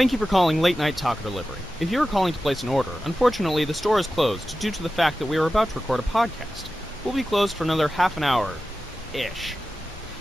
Thank you for calling Late Night Taco Delivery. If you are calling to place an order, unfortunately the store is closed due to the fact that we are about to record a podcast. We'll be closed for another half an hour-ish.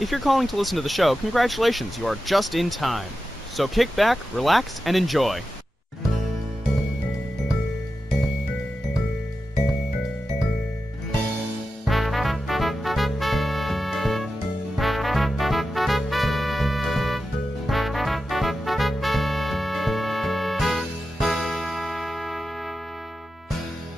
If you're calling to listen to the show, congratulations, you are just in time. So kick back, relax, and enjoy.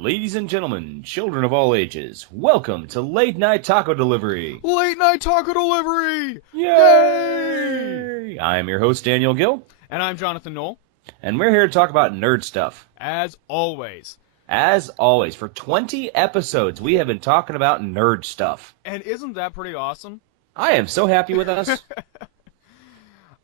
Ladies and gentlemen, children of all ages, welcome to Late Night Taco Delivery. Late Night Taco Delivery! Yay! I'm your host, Daniel Gill. And I'm Jonathan Knoll. And we're here to talk about nerd stuff. As always. As always, for 20 episodes, we have been talking about nerd stuff. And isn't that pretty awesome? I am so happy with us.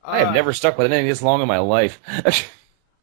I have never stuck with anything this long in my life.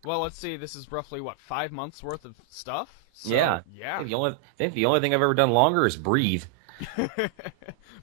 Well, let's see, this is roughly, 5 months worth of stuff? So, yeah. I think the only thing I've ever done longer is breathe.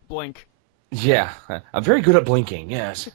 Blink. Yeah, I'm very good at blinking, yes.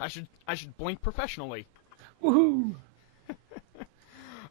I should blink professionally. Woohoo!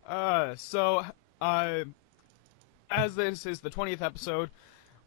As this is the 20th episode,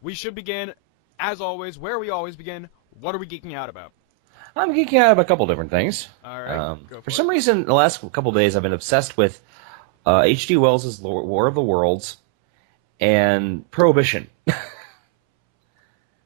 we should begin, as always, where we always begin. What are we geeking out about? I'm geeking out about a couple different things. All right, for some reason, the last couple of days, I've been obsessed with H.G. Wells' War of the Worlds and Prohibition.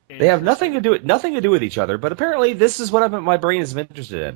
They have nothing to do with each other, but apparently this is what my brain is interested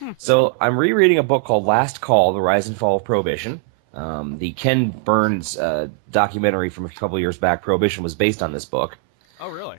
in. So I'm rereading a book called Last Call: The Rise and Fall of Prohibition. The Ken Burns documentary from a couple of years back, Prohibition, was based on this book. Oh, really?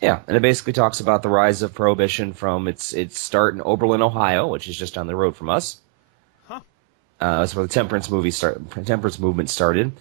Yeah, and it basically talks about the rise of Prohibition from its start in Oberlin, Ohio, which is just down the road from us. That's where the temperance movement started.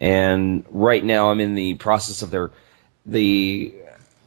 And right now I'm in the process of the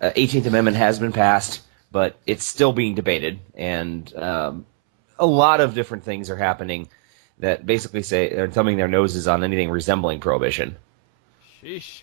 18th Amendment has been passed, but it's still being debated. And a lot of different things are happening that basically say they're thumbing their noses on anything resembling Prohibition. Sheesh.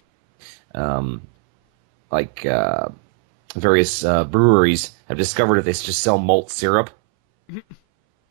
Various breweries have discovered if they just sell malt syrup,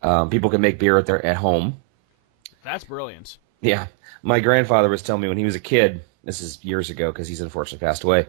people can make beer at home. That's brilliant. Yeah. My grandfather was telling me when he was a kid, this is years ago because he's unfortunately passed away,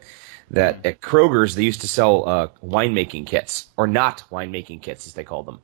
that at Kroger's they used to sell winemaking kits, or not winemaking kits as they called them.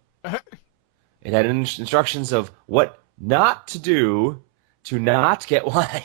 It had instructions of what not to do to not get wine.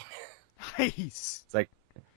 Nice. It's like,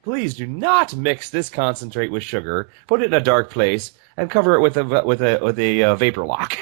please do not mix this concentrate with sugar, put it in a dark place, and cover it with a vapor lock.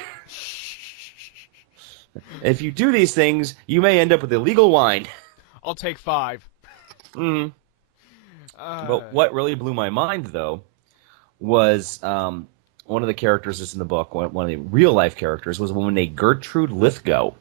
If you do these things, you may end up with illegal wine. I'll take 5. But what really blew my mind, though, was one of the characters that's in the book, one of the real-life characters, was a woman named Gertrude Lithgow.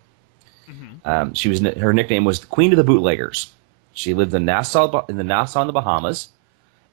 Mm-hmm. Her nickname was the Queen of the Bootleggers. She lived in Nassau in the Bahamas,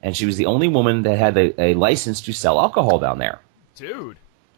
and she was the only woman that had a license to sell alcohol down there. Dude.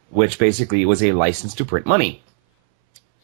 Which basically was a license to print money.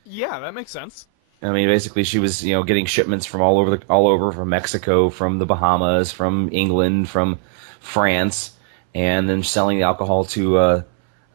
Yeah, that makes sense. I mean, basically, she was, getting shipments from all over, from Mexico, from the Bahamas, from England, from France, and then selling the alcohol to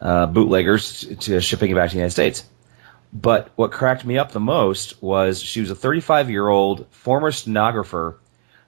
bootleggers to shipping it back to the United States. But what cracked me up the most was she was a 35-year-old former stenographer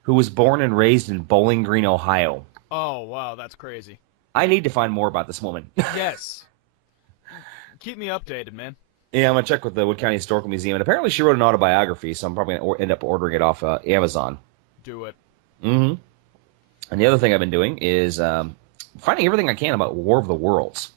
who was born and raised in Bowling Green, Ohio. Oh, wow, that's crazy. I need to find more about this woman. Yes. Keep me updated, man. Yeah, I'm going to check with the Wood County Historical Museum. And apparently she wrote an autobiography, so I'm probably going to end up ordering it off Amazon. Do it. Mm-hmm. And the other thing I've been doing is finding everything I can about War of the Worlds.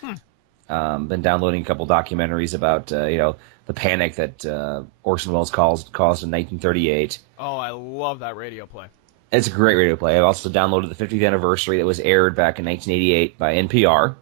Been downloading a couple documentaries about, the panic that Orson Welles caused in 1938. Oh, I love that radio play. It's a great radio play. I've also downloaded the 50th anniversary that was aired back in 1988 by NPR.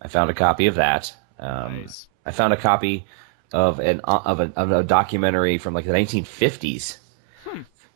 I found a copy of that. Nice. I found a copy of a documentary from like the 1950s,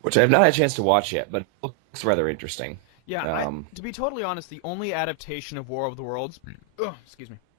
which I have not had a chance to watch yet, but it looks rather interesting. Yeah, to be totally honest, the only adaptation of War of the Worlds,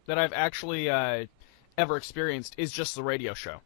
that I've actually ever experienced is just the radio show.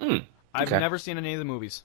Okay. I've never seen any of the movies.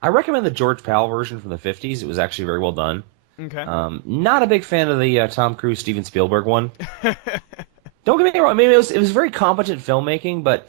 I recommend the George Powell version from the 50s. It was actually very well done. Okay. Not a big fan of the Tom Cruise, Steven Spielberg one. Don't get me wrong. I mean, it was very competent filmmaking, but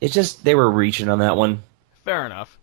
it's just they were reaching on that one. Fair enough.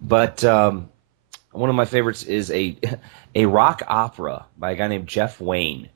But one of my favorites is a rock opera by a guy named Jeff Wayne.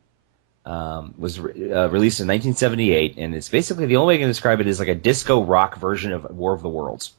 Was released in 1978, and it's basically, the only way I can describe it is like a disco rock version of War of the Worlds.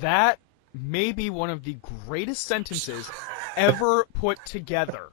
That may be one of the greatest sentences ever put together.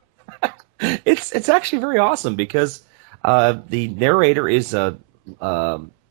It's actually very awesome because the narrator is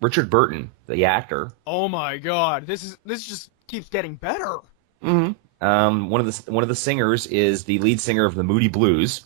Richard Burton, the actor. Oh my God, this just keeps getting better. Mm-hmm. One of the singers is the lead singer of the Moody Blues.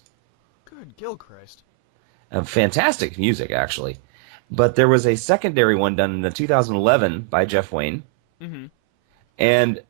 Good Gilchrist. Fantastic music, actually. But there was a secondary one done in 2011 by Jeff Wayne. Mm-hmm. And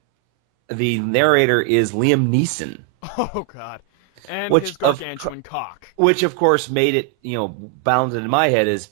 the narrator is Liam Neeson. Oh, God. And his gargantuan cock. Which, of course, made it, bounded in my head is,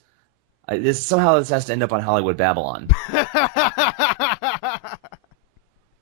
this has to end up on Hollywood Babylon.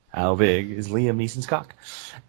How big is Liam Neeson's cock?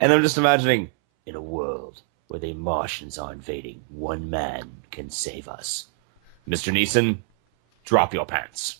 And I'm just imagining, in a world where the Martians are invading, one man can save us. Mr. Neeson, drop your pants.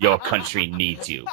Your country needs you.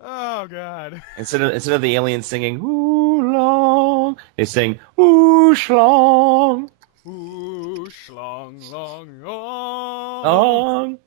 Oh, God. Instead of the aliens singing, ooh, long, they sing, ooh, schlong. Ooh, schlong, long, long. Long.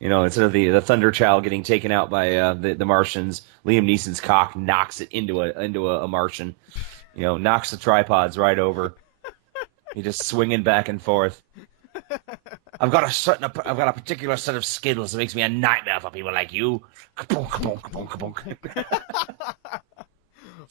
Instead of the Thunder Child getting taken out by the Martians, Liam Neeson's cock knocks it into a Martian. Knocks the tripods right over. He just swinging back and forth. I've got a particular set of skills that makes me a nightmare for people like you. Ka-bonk, ka-bonk, ka-bonk, ka-bonk.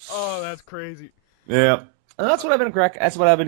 Oh, that's crazy. Yeah, and that's what I've been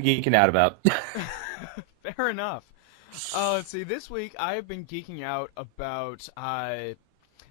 geeking out about. Fair enough. Let's see. This week I have been geeking out about.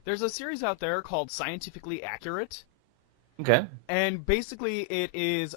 There's a series out there called Scientifically Accurate. Okay. And basically, it is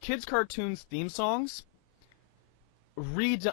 kids' cartoons theme songs worded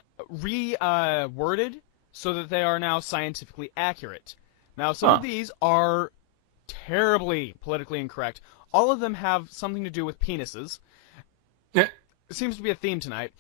so that they are now scientifically accurate. Now, some of these are terribly politically incorrect. All of them have something to do with penises. It seems to be a theme tonight.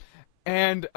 And,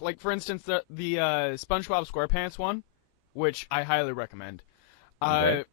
like, for instance, the SpongeBob SquarePants one, which I highly recommend,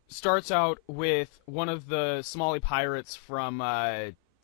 starts out with one of the Somali pirates from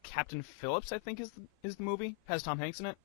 Captain Phillips, I think is the movie. Has Tom Hanks in it.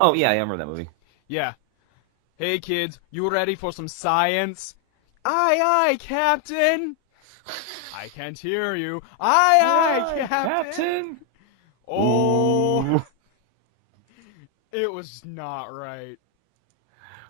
Oh, yeah, I remember that movie. Yeah. Hey, kids, you ready for some science? Aye, aye, Captain! I can't hear you. Aye, aye, Captain! Oh! Ooh. It was not right.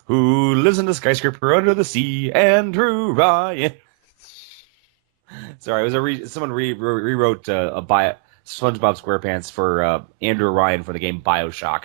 Who lives in a skyscraper under the sea? Andrew Ryan. Sorry, it was someone rewrote SpongeBob SquarePants for Andrew Ryan for the game BioShock.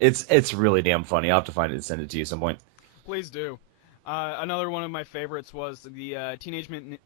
It's really damn funny. I'll have to find it and send it to you at some point. Please do. Another one of my favorites was the Teenage Mutant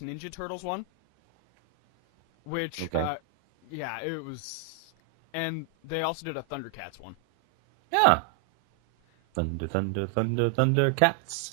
Ninja Turtles one, which, yeah, it was... And they also did a Thundercats one. Yeah. Thunder, thunder, thunder, Thundercats.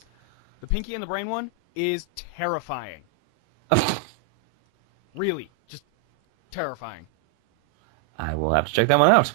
The Pinky and the Brain one is terrifying. Really, just terrifying. I will have to check that one out.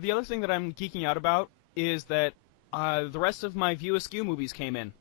The other thing that I'm geeking out about is that the rest of my View Askew movies came in.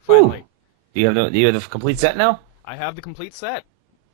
Finally. Ooh. Do you have the complete set now? I have the complete set.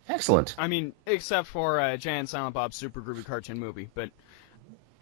Excellent. I mean, except for Jay and Silent Bob's Super Groovy Cartoon movie, but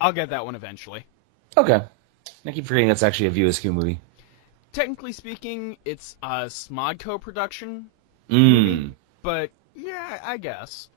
I'll get that one eventually. Okay. I keep forgetting that's actually a View Askew movie. Technically speaking, it's a Smodco production movie, but yeah, I guess.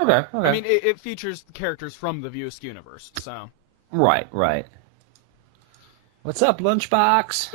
Okay. I mean, it features the characters from the View Askew universe, so... Right. What's up, Lunchbox?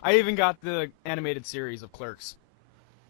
I even got the animated series of Clerks.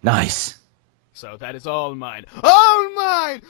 Nice. So that is all mine. All mine!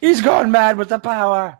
He's gone mad with the power.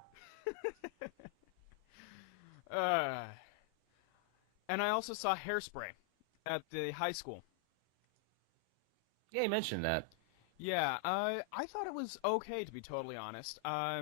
And I also saw Hairspray at the high school. Yeah, you mentioned that. Yeah, I thought it was okay, to be totally honest. I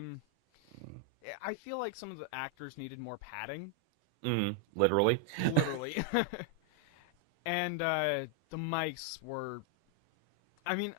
feel like some of the actors needed more padding. Literally. Literally. And the mics were, I mean,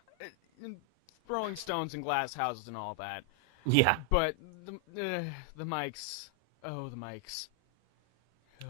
throwing stones in glass houses and all that. Yeah. But the mics, oh, the mics.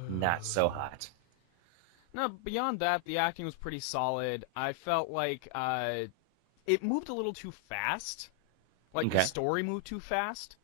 Not so hot. No, beyond that, the acting was pretty solid. I felt like it moved a little too fast. Like the Okay. story moved too fast.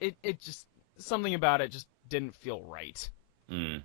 It just, something about it just didn't feel right. Mm.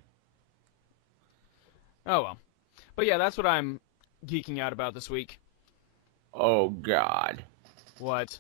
Oh well. But yeah, that's what I'm geeking out about this week. Oh, God. What?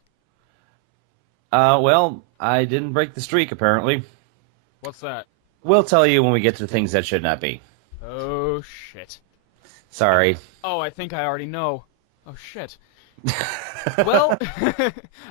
Well, I didn't break the streak, apparently. What's that? We'll tell you when we get to things that should not be. Oh shit. Sorry. Oh, I think I already know. Oh shit. Well,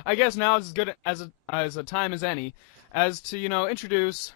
I guess now is as good as a time as any, as to introduce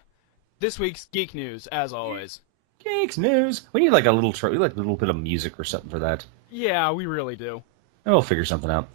this week's geek news, as always. Geeks news. We need like a little like a little bit of music or something for that. Yeah, we really do. We'll figure something out.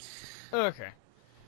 Okay.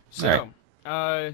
So, I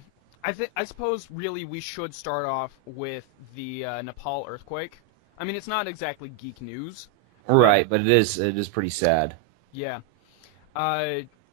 suppose really we should start off with the Nepal earthquake. I mean, it's not exactly geek news. Right, but it is pretty sad. Yeah.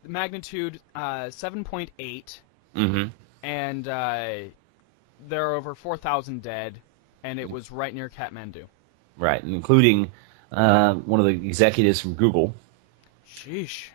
Magnitude 7.8. Mm-hmm. And there are over 4,000 dead, and it was right near Kathmandu. Right, including one of the executives from Google. Sheesh.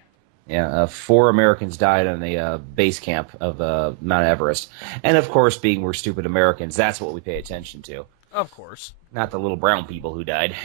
Yeah, 4 Americans died on a base camp of Mount Everest. And of course, being we're stupid Americans, that's what we pay attention to. Of course. Not the little brown people who died.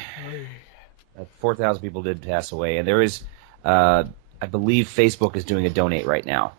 4,000 people did pass away, and there is, I believe Facebook is doing a donate right now.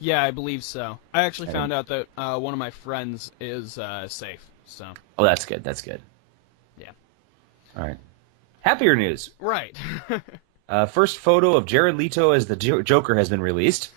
Yeah, I believe so. I actually found out that one of my friends is safe, so. Oh, that's good, that's good. Yeah. All right. Happier news. Right. First photo of Jared Leto as the Joker has been released.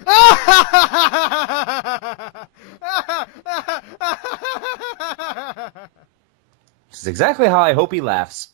This is exactly how I hope he laughs.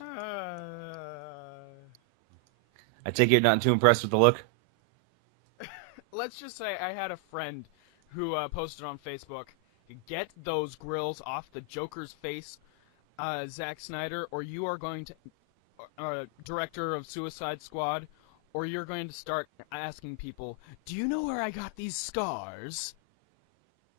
I take it you're not too impressed with the look? Let's just say I had a friend who posted on Facebook, "Get those grills off the Joker's face, Zack Snyder, or you are going to... director of Suicide Squad, or you're going to start asking people, do you know where I got these scars?"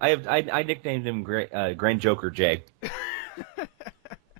I nicknamed him Grand Joker J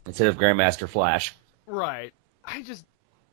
instead of Grandmaster Flash. Right.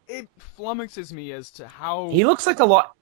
It flummoxes me as to how... He looks like a lot...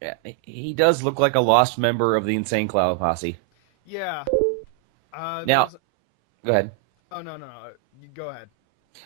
Yeah, he does look like a lost member of the Insane Clown Posse. Yeah. Now, go ahead. Oh, no. You go ahead.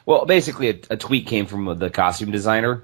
Well, basically, a tweet came from the costume designer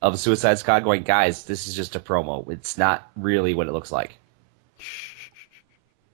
of Suicide Squad going, guys, this is just a promo. It's not really what it looks like.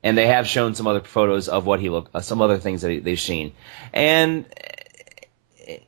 And they have shown some other photos of what he looked, some other things that they've seen. And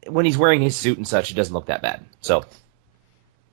when he's wearing his suit and such, it doesn't look that bad. So,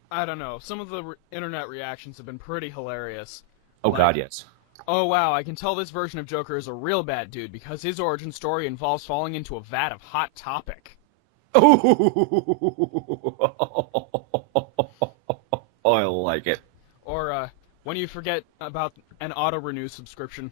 I don't know. Some of the internet reactions have been pretty hilarious. Oh, God, yes. Oh, wow, I can tell this version of Joker is a real bad dude because his origin story involves falling into a vat of Hot Topic. Oh, I like it. Or, when you forget about an auto-renew subscription.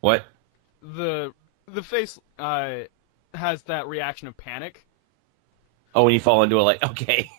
What? The face, has that reaction of panic. Oh, when you fall into it, like, okay.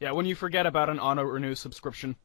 Yeah, when you forget about an auto-renew subscription.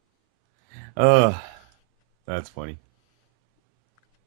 That's funny.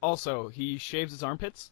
Also, he shaves his armpits.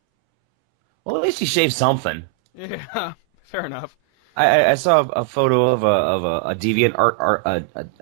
Well, at least he shaved something. Yeah, fair enough. I saw a photo of a deviant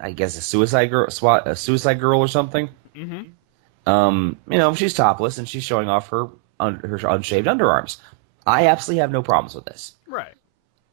I guess a suicide girl or something. Mm-hmm. She's topless and she's showing off her unshaved underarms. I absolutely have no problems with this. Right.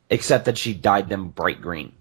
Except that she dyed them bright green.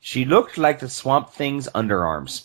She looked like the Swamp Thing's underarms.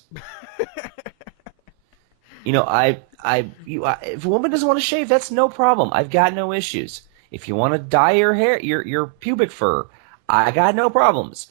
If a woman doesn't want to shave, that's no problem. I've got no issues. If you want to dye your hair, your pubic fur, I got no problems.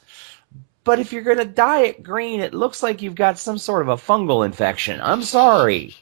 But if you're going to dye it green, it looks like you've got some sort of a fungal infection. I'm sorry.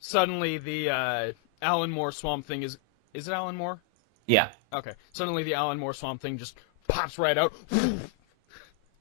Suddenly, the Alan Moore Swamp Thing is it Alan Moore? Yeah. Okay. Suddenly the Alan Moore Swamp Thing just pops right out.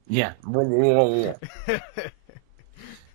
Yeah.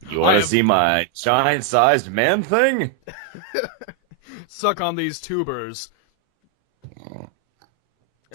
You want to see my giant-sized man thing? Suck on these tubers.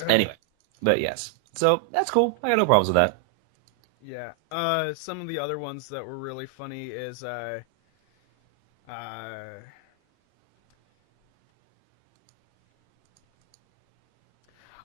Anyway, but yes. So, that's cool. I got no problems with that. Yeah. Some of the other ones that were really funny is, I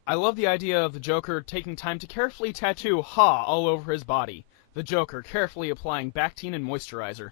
love the idea of the Joker taking time to carefully tattoo "Ha" all over his body. The Joker carefully applying Bactine and moisturizer.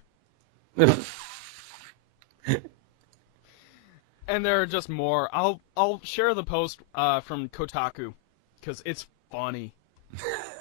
And there are just more. I'll share the post from Kotaku because it's funny.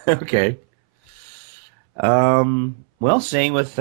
Okay. Well, staying with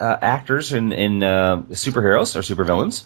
actors in superheroes or supervillains.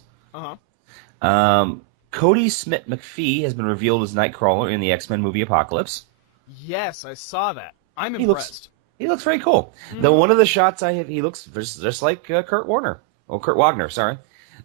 Cody Smith McPhee has been revealed as Nightcrawler in the X-Men movie Apocalypse. Yes, I saw that. I'm impressed. He looks very cool. Mm-hmm. Though one of the shots I have, he looks just like Kurt Wagner, sorry.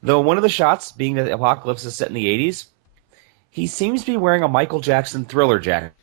Though one of the shots, being that Apocalypse is set in the 80s, he seems to be wearing a Michael Jackson Thriller jacket.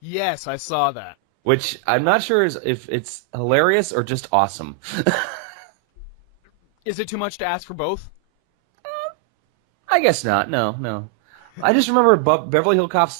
Yes, I saw that. Which I'm not sure if it's hilarious or just awesome. Is it too much to ask for both? I guess not. No. I just remember Beverly Hills Cop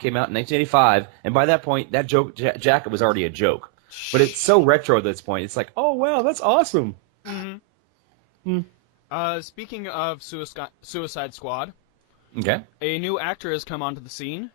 came out in 1985, and by that point, that jacket was already a joke. But it's so retro at this point. It's like, oh wow, that's awesome. Mm-hmm. Speaking of Suicide Squad, okay, a new actor has come onto the scene.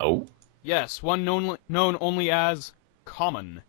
Oh, yes, one known only as Common.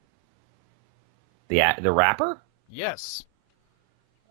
The rapper? Yes.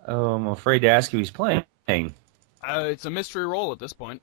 Oh, I'm afraid to ask who he's playing. It's a mystery role at this point.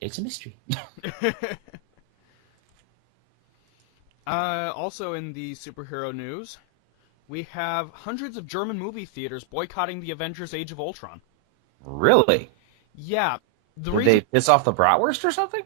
It's a mystery. Also in the superhero news, we have hundreds of German movie theaters boycotting the Avengers Age of Ultron. Really? Yeah. Did they piss off the bratwurst or something?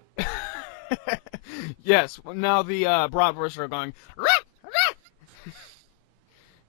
Yes. Now the bratwurst are going,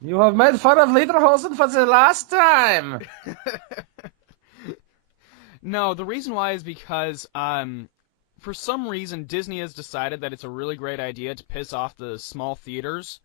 You have made fun of Lederhosen for the last time! No, the reason why is because, for some reason, Disney has decided that it's a really great idea to piss off the small theaters.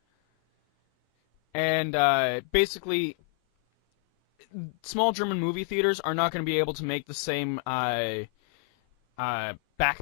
And, basically, small German movie theaters are not going to be able to make the same, back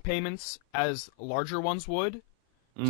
payments as larger ones would.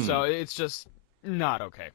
So it's just not okay.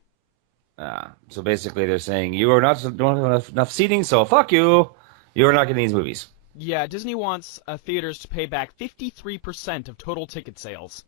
So basically they're saying, you are don't have enough seating, so fuck you! You are not getting these movies. Yeah, Disney wants theaters to pay back 53% of total ticket sales.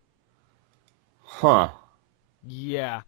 Huh. Yeah.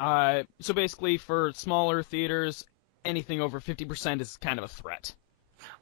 So basically, for smaller theaters, anything over 50% is kind of a threat.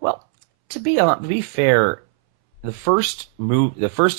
Well, to be fair, the first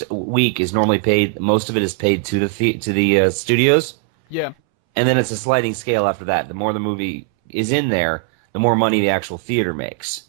week is normally paid. Most of it is paid to the studios. Yeah. And then it's a sliding scale after that. The more the movie is in there, the more money the actual theater makes.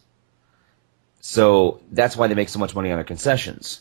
So that's why they make so much money on their concessions.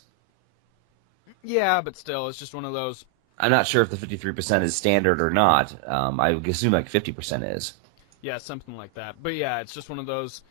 Yeah, but still, it's just one of those. I'm not sure if the 53% is standard or not. I would assume like 50% is. Yeah, something like that. But yeah, it's just one of those.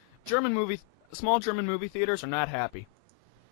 Small German movie theaters are not happy.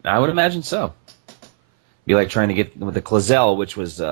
I would imagine so. Be like trying to get with the Clazel, which was,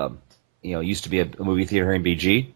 used to be a movie theater in BG,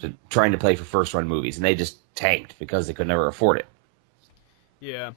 so trying to pay for first-run movies, and they just tanked because they could never afford it. Yeah.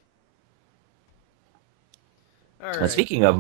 All right. Speaking of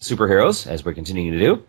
superheroes, as we're continuing to do,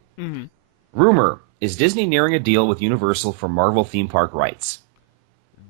rumor, is Disney nearing a deal with Universal for Marvel theme park rights?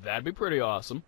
That'd be pretty awesome.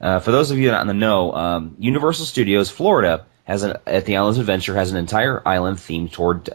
For those of you not in the know, Universal Studios Florida at the Islands of Adventure has an entire island themed toward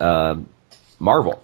Marvel.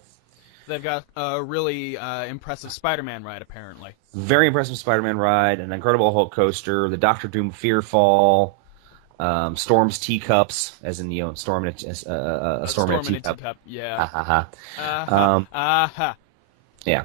They've got a really impressive Spider-Man ride, apparently. Very impressive Spider-Man ride, an Incredible Hulk coaster, the Doctor Doom Fearfall, Storm's Teacups, as in Storm in a Storm in a Teacup. Yeah. Yeah.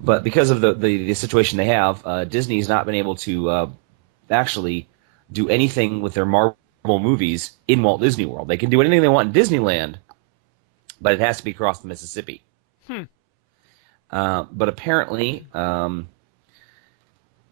But because of the situation they have, Disney's not been able to actually do anything with their Marvel movies in Walt Disney World. They can do anything they want in Disneyland, but it has to be across the Mississippi. But apparently,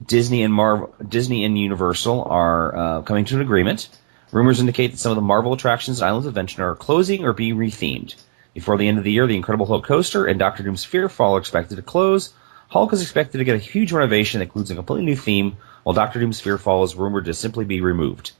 Disney and Universal are coming to an agreement. Rumors indicate that some of the Marvel attractions at Islands of Adventure are closing or being rethemed. Before the end of the year, the Incredible Hulk coaster and Doctor Doom's Fearfall are expected to close. Hulk is expected to get a huge renovation that includes a completely new theme, while Doctor Doom's Fearfall is rumored to simply be removed.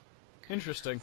Interesting.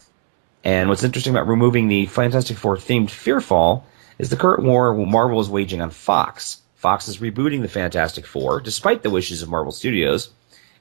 And what's interesting about removing the Fantastic Four themed Fearfall is the current war Marvel is waging on Fox. Fox is rebooting the Fantastic Four, despite the wishes of Marvel Studios,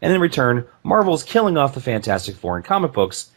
and in return, Marvel is killing off the Fantastic Four in comic books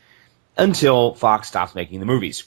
until Fox stops making the movies.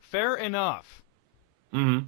Fair enough. Mm-hmm.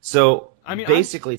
So, I mean, basically,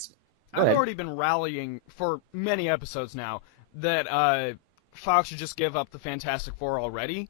I've already been rallying for many episodes now that Fox should just give up the Fantastic Four already,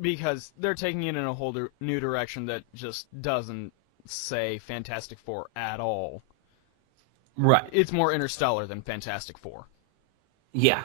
because they're taking it in a whole new direction that just doesn't say Fantastic Four at all. Right. It's more Interstellar than Fantastic Four. Yeah.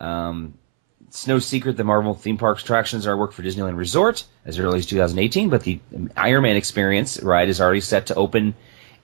It's no secret that Marvel theme park attractions are a work for Disneyland Resort as early as 2018, but the Iron Man Experience ride is already set to open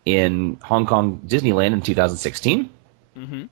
in Hong Kong Disneyland in 2016. Mm-hmm.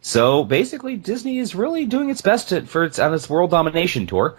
So basically, Disney is really doing its best on its world domination tour.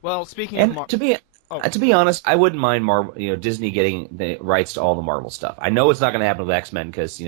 Well, speaking and of to be honest, I wouldn't mind Disney getting the rights to all the Marvel stuff. I know it's not going to happen with X-Men because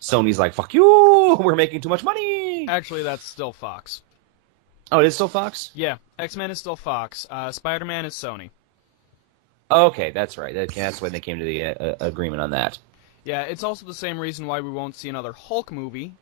Sony's like, fuck you, we're making too much money. Actually, that's still Fox. Oh, it is still Fox? Yeah, X-Men is still Fox. Spider-Man is Sony. Okay, that's right. That's when they came to the agreement on that. Yeah, it's also the same reason why we won't see another Hulk movie,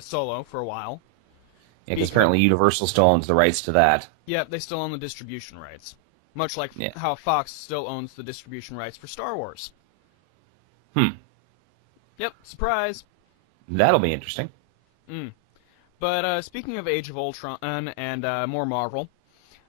solo, for a while. Yeah, because apparently Universal still owns the rights to that. Yeah, they still own the distribution rights. Much like how Fox still owns the distribution rights for Star Wars. Yep, surprise. That'll be interesting. But speaking of Age of Ultron and more Marvel,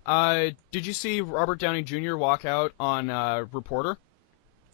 did you see Robert Downey Jr. walk out on Reporter?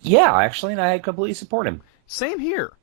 Yeah, actually, and I completely support him. Same here.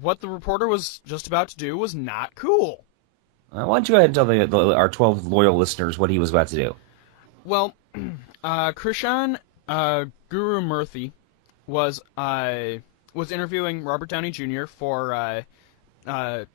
What the Reporter was just about to do was not cool. Why don't you go ahead and tell our 12 loyal listeners what he was about to do? Well, Krishan Guru Murthy was interviewing Robert Downey Jr. for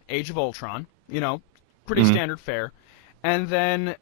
Age of Ultron. Pretty standard fare. And then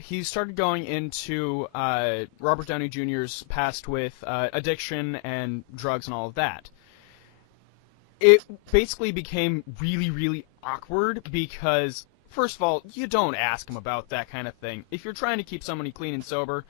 he started going into Robert Downey Jr.'s past with addiction and drugs and all of that. It basically became really, really awkward because, first of all, you don't ask him about that kind of thing. If you're trying to keep somebody clean and sober,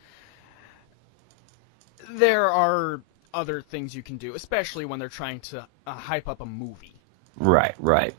there are other things you can do, especially when they're trying to hype up a movie. Right.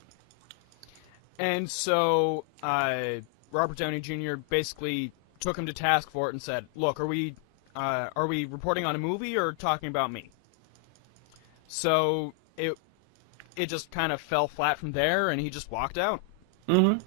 And so Robert Downey Jr. basically took him to task for it and said, "Look, are we reporting on a movie or talking about me?" So it just kind of fell flat from there, and he just walked out. Mm-hmm.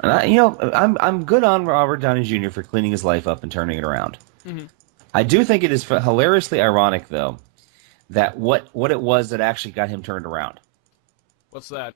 And I'm good on Robert Downey Jr. for cleaning his life up and turning it around. Mm-hmm. I do think it is hilariously ironic, though, that what it was that actually got him turned around. What's that?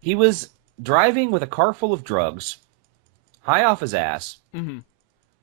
He was driving with a car full of drugs, high off his ass,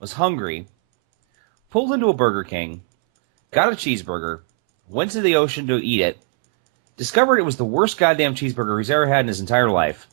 was hungry, pulled into a Burger King, got a cheeseburger, went to the ocean to eat it, discovered it was the worst goddamn cheeseburger he's ever had in his entire life,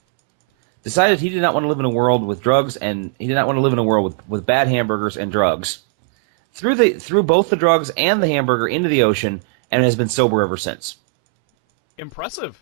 decided he did not want to live in a world with drugs, and he did not want to live in a world with bad hamburgers and drugs, threw both the drugs and the hamburger into the ocean, and has been sober ever since. Impressive.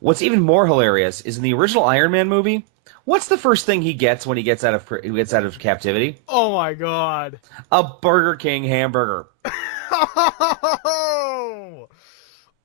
What's even more hilarious is in the original Iron Man movie, what's the first thing he gets when he gets out of captivity? Oh my god. A Burger King hamburger.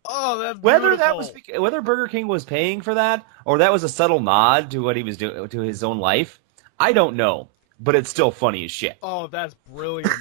Oh, that's beautiful. Whether Burger King was paying for that or that was a subtle nod to what he was doing to his own life, I don't know, but it's still funny as shit. Oh, that's brilliant.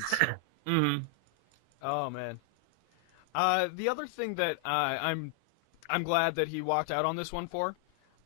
Oh man. The other thing that I'm glad that he walked out on this one for,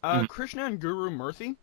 Krishnan Guru Murthy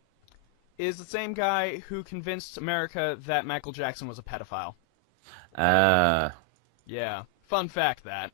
is the same guy who convinced America that Michael Jackson was a pedophile. Yeah, fun fact that.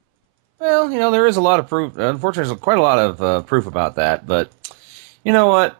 Well, there is a lot of proof. Unfortunately, there's quite a lot of proof about that. But you know what?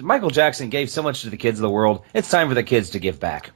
Michael Jackson gave so much to the kids of the world. It's time for the kids to give back.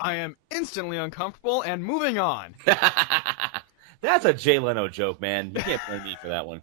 I am instantly uncomfortable and moving on. That's a Jay Leno joke, man. You can't blame me for that one.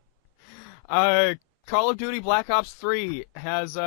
Call of Duty Black Ops 3 has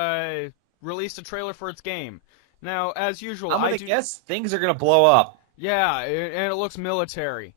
released a trailer for its game. Now, as usual, I'm gonna guess things are gonna blow up. Yeah, and it looks military.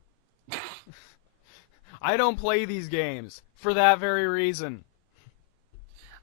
I don't play these games for that very reason.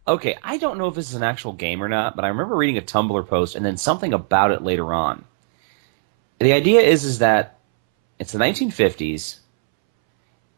Okay, I don't know if this is an actual game or not, but I remember reading a Tumblr post and then something about it later on. The idea is that it's the 1950s,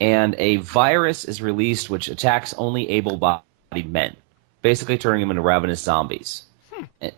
and a virus is released which attacks only able-bodied men, basically turning them into ravenous zombies.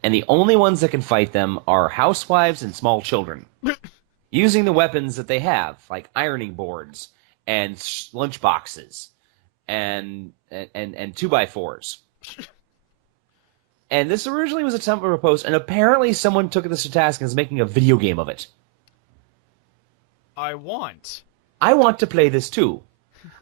And the only ones that can fight them are housewives and small children, using the weapons that they have, like ironing boards and lunch boxes and 2x4s. And this originally was a Tumblr post, and apparently someone took this to task and is making a video game of it. I want to play this too.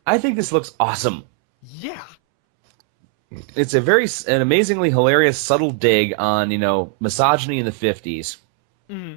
I think this looks awesome. Yeah. It's an amazingly hilarious, subtle dig on, misogyny in the 50s. Mm-hmm.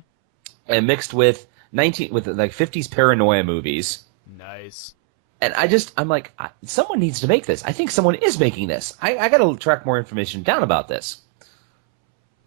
And mixed with 50s paranoia movies. Nice. And I'm like, someone needs to make this. I think someone is making this. I got to track more information down about this.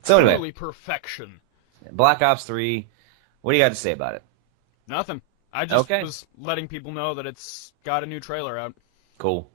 So anyway, truly perfection. Black Ops 3. What do you got to say about it? Nothing. I just was letting people know that it's got a new trailer out. Cool.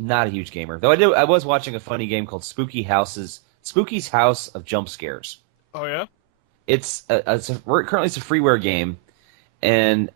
Not a huge gamer, though. I was watching a funny game called Spooky's House of Jump Scares. Oh yeah. Currently it's a freeware game, and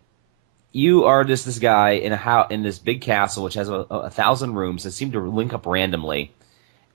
you are just this guy in this big castle which has 1,000 rooms that seem to link up randomly,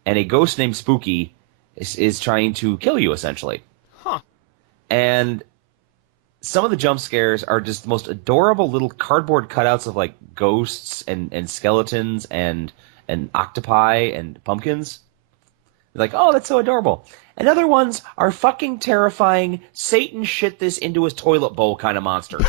and a ghost named Spooky is trying to kill you essentially. Huh. And some of the jump scares are just the most adorable little cardboard cutouts of like ghosts and skeletons and octopi and pumpkins. Like, oh, that's so adorable. And other ones are fucking terrifying, Satan shit this into his toilet bowl kind of monsters.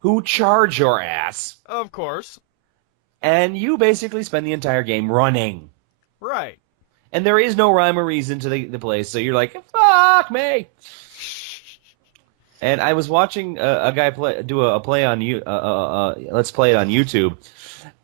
Who charge your ass. Of course. And you basically spend the entire game running. Right. And there is no rhyme or reason to the place, so you're like, fuck me. And I was watching a guy let's play it on YouTube,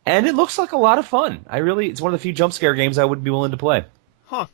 and it looks like a lot of fun. It's one of the few jump scare games I would be willing to play. Huh.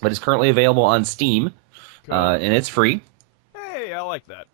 But it's currently available on Steam, and it's free. Hey, I like that.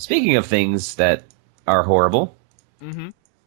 Speaking of things that are horrible,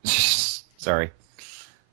sorry,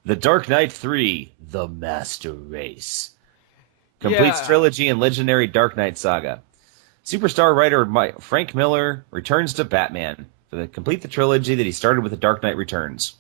The Dark Knight 3: The Master Race completes trilogy and legendary Dark Knight saga. Superstar writer Frank Miller returns to Batman to complete the trilogy that he started with The Dark Knight Returns.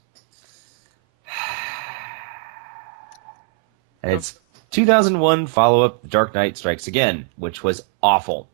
And it's 2001 follow-up, The Dark Knight Strikes Again, which was awful.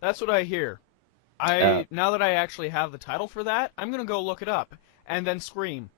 That's what I hear. Now that I actually have the title for that, I'm going to go look it up and then scream.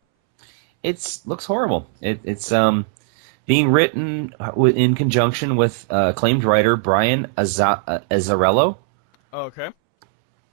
It looks horrible. It's being written in conjunction with acclaimed writer Brian Azzarello. Oh, okay.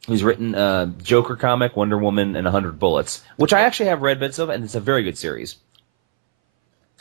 Who's written Joker comic, Wonder Woman, and 100 Bullets, which I actually have read bits of, and it's a very good series.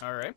All right.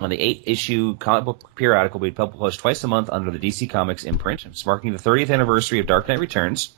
On the 8-issue comic book periodical, will be published twice a month under the DC Comics imprint. It's marking the 30th anniversary of Dark Knight Returns,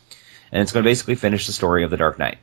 and it's going to basically finish the story of the Dark Knight.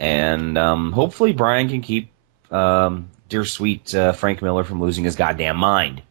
And hopefully Brian can keep dear sweet Frank Miller from losing his goddamn mind.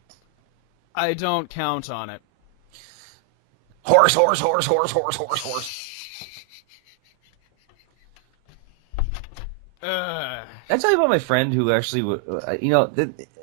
I don't count on it. Horse, horse, horse, horse, horse, horse, horse. I tell you about my friend who actually,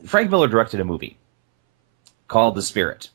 Frank Miller directed a movie called The Spirit,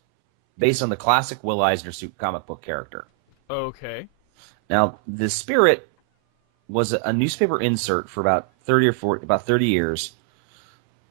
based on the classic Will Eisner comic book character. Okay. Now, The Spirit was a newspaper insert for about 30 years,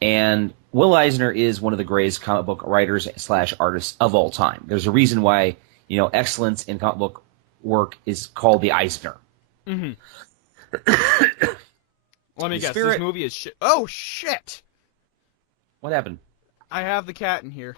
and Will Eisner is one of the greatest comic book writers / artists of all time. There's a reason why, excellence in comic book work is called the Eisner. Mm-hmm. Let me guess, this movie is shit. Oh, shit! What happened? I have the cat in here.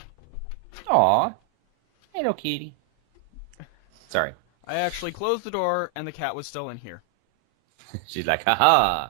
Aw. Hello, kitty. Sorry. I actually closed the door, and the cat was still in here. She's like, haha,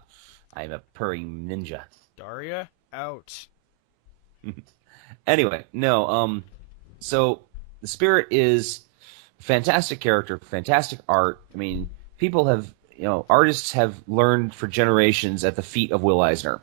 I'm a purring ninja. Daria, out. Anyway, no, So the Spirit is a fantastic character, fantastic art. I mean, people have, artists have learned for generations at the feet of Will Eisner.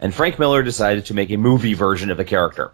And Frank Miller decided to make a movie version of the character.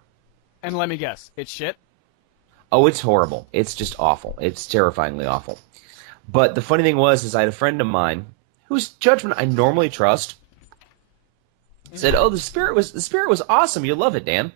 And let me guess, it's shit? Oh, it's horrible. It's just awful. It's terrifyingly awful. But the funny thing is I had a friend of mine whose judgment I normally trust said, "Oh, the Spirit was awesome. You'll love it, Dan."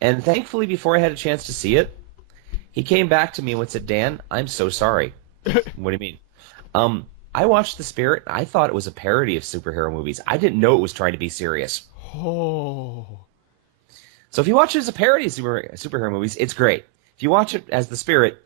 And thankfully, before I had a chance to see it, he came back to me and said, "Dan, I'm so sorry." What do you mean? I watched The Spirit, and I thought it was a parody of superhero movies. I didn't know it was trying to be serious. Oh. So if you watch it as a parody of superhero movies, it's great. If you watch it as The Spirit,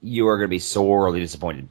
you are going to be sorely disappointed.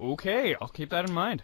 Okay, I'll keep that in mind.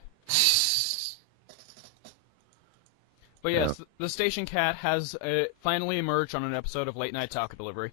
But yes, the station cat has finally emerged on an episode of Late Night Taco Delivery.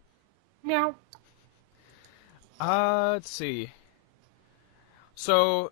Meow. Let's see. So,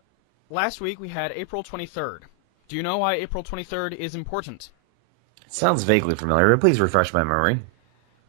last week we had April 23rd. Do you know why April 23rd is important? It sounds vaguely familiar, but please refresh my memory.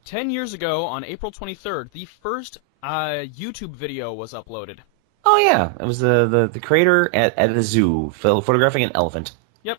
10 years ago, on April 23rd, the first YouTube video was uploaded. Oh yeah, it was the creator at a zoo photographing an elephant. Yep.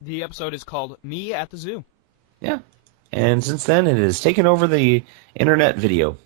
The episode is called Me at the Zoo. Yeah. And since then, it has taken over the internet video.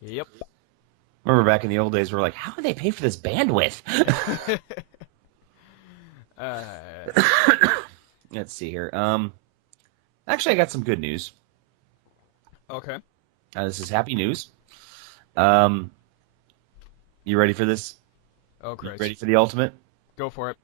Yep. Remember back in the old days, we were like, how do they pay for this bandwidth? Let's see here. Actually, I got some good news. Okay. This is happy news. You ready for this? Oh, Christ. You ready for the ultimate? Go for it.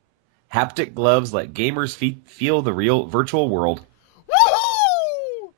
Haptic gloves let gamers feel the real virtual world. Woohoo!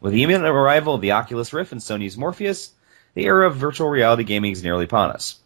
With the imminent arrival of the Oculus Rift and Sony's Morpheus, the era of virtual reality gaming is nearly upon us.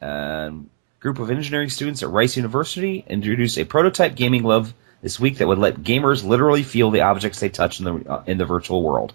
A group of engineering students at Rice University introduced a prototype gaming glove this week that would let gamers literally feel the objects they touch in the virtual world.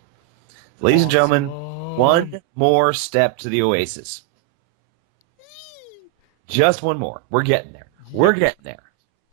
Ladies and gentlemen, one more step to the Oasis. Just one more. We're getting there. We're getting there.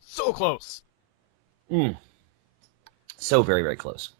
So close. So very, very close.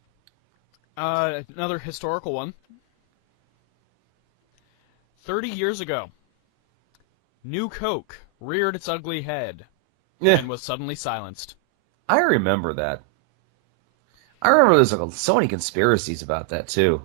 Another historical one. 30 years ago, New Coke reared its ugly head and was suddenly silenced. I remember that. I remember there's so many conspiracies about that, too.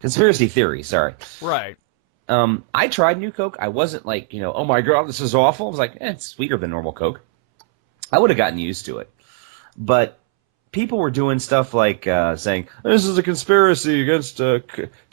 Conspiracy theory, sorry. Right. I tried New Coke. I wasn't like, oh my God, this is awful. I was like, it's sweeter than normal Coke. I would have gotten used to it. But people were doing stuff like saying, this is a conspiracy against to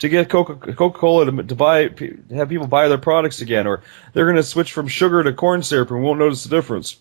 get Coca-Cola to have people buy their products again, or they're going to switch from sugar to corn syrup and won't notice the difference.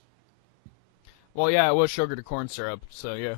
Well, yeah, it was sugar to corn syrup, so yeah.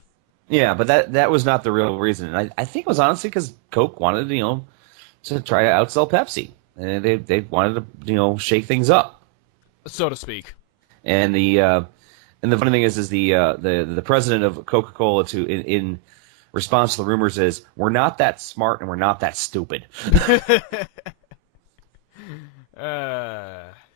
Yeah, but that was not the real reason. I think it was honestly because Coke wanted, to try to outsell Pepsi. And they wanted to, shake things up, so to speak. And the funny thing is the president of Coca-Cola in response to the rumors is, we're not that smart and we're not that stupid.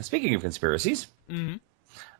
Speaking of conspiracies,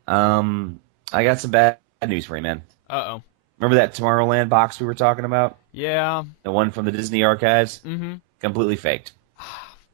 I got some bad news for you, man. Uh-oh. Remember that Tomorrowland box we were talking about? Yeah. The one from the Disney archives? Mm-hmm. Completely faked.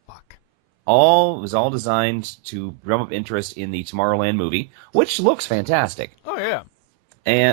Fuck. It was all designed to drum up interest in the Tomorrowland movie, which looks fantastic. Oh, yeah.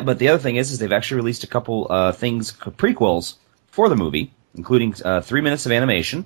But the other thing is they've actually released a couple prequels for the movie, including 3 minutes of animation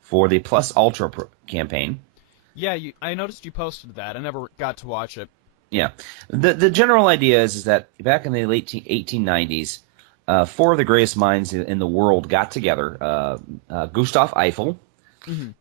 for the Plus Ultra campaign. Yeah, I noticed you posted that. I never got to watch it. Yeah. The general idea is that back in the late 1890s, 4 of the greatest minds in the world got together, Gustav Eiffel,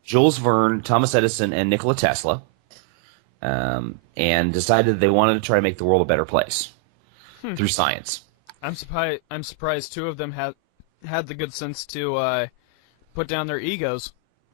Jules Verne, Thomas Edison, and Nikola Tesla, and decided they wanted to try to make the world a better place through science. I'm surprised 2 of them had the good sense to put down their egos.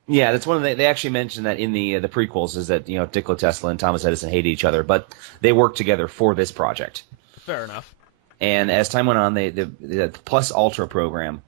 Yeah, that's one of they actually mentioned that in the prequels, is that Nikola Tesla and Thomas Edison hated each other, but they worked together for this project. Fair enough. And as time went on, the Plus Ultra program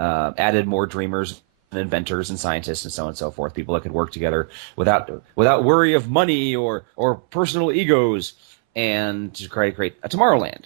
added more dreamers and inventors and scientists and so on and so forth, people that could work together without worry of money or personal egos, and to try to create a Tomorrowland.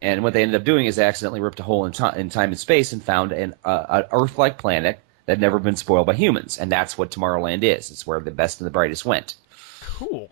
And what they ended up doing is they accidentally ripped a hole in time and space and found an Earth-like planet that had never been spoiled by humans. And that's what Tomorrowland is. It's where the best and the brightest went. Cool.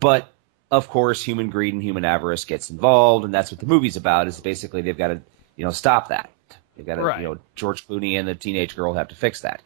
But, of course, human greed and human avarice gets involved, and that's what the movie's about, is basically they've got to, stop that. They've got to, George Clooney and the teenage girl have to fix that.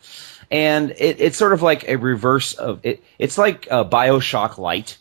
And it's sort of like a reverse of it. It's like BioShock Light.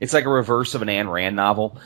It's like a reverse of an Ayn Rand novel.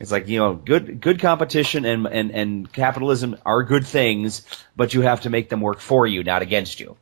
It's like, good competition and capitalism are good things, but you have to make them work for you, not against you.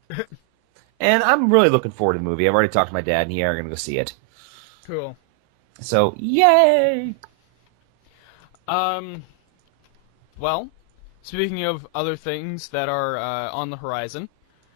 And I'm really looking forward to the movie. I've already talked to my dad, and he and I are going to go see it. Cool. So, yay! Well, speaking of other things that are on the horizon.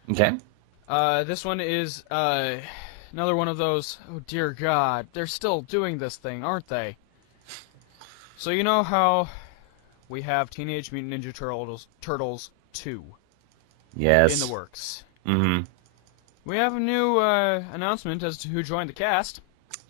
Okay. This one is another one of those, oh dear God, they're still doing this thing, aren't they? So you know how we have Teenage Mutant Ninja Turtles 2 Yes. in the works. Mm-hmm. We have a new announcement as to who joined the cast.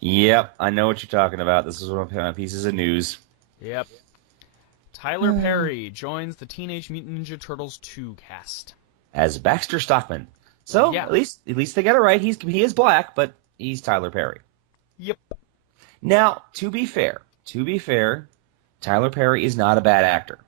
Yep, I know what you're talking about. This is one of my pieces of news. Yep. Tyler Perry joins the Teenage Mutant Ninja Turtles 2 cast. As Baxter Stockman. So, yeah. at least they got it right. He is black, but he's Tyler Perry. Yep. Now, to be fair, Tyler Perry is not a bad actor.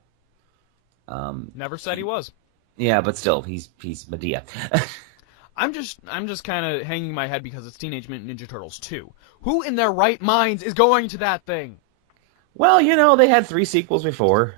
Never said he was. Yeah, but still, he's Medea. I'm just kind of hanging my head because it's Teenage Mutant Ninja Turtles 2. Who in their right minds is going to that thing? Well, they had 3 sequels before.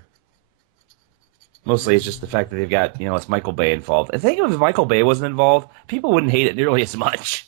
Mostly it's just the fact that they've got, it's Michael Bay involved. I think if Michael Bay wasn't involved, people wouldn't hate it nearly as much.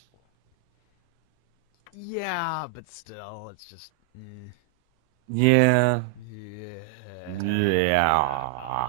Yeah, but still, it's just... Yeah. Yeah.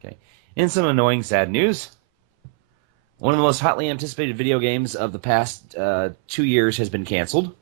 Okay. In some annoying, sad news, one of the most hotly anticipated video games of the past 2 years has been canceled.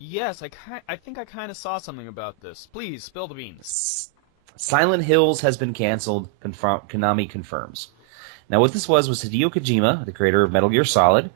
Yes, I think I kind of saw something about this. Please, spill the beans. Silent Hills has been canceled, Konami confirms. Now, what this was Hideo Kojima, the creator of Metal Gear Solid,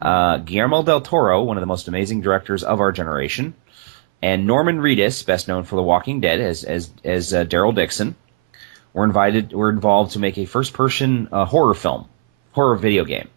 Guillermo del Toro, one of the most amazing directors of our generation, and Norman Reedus, best known for The Walking Dead as Daryl Dixon, were involved to make a first-person horror video game,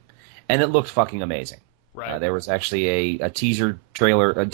and it looked fucking amazing. Right. There was actually a teaser trailer, a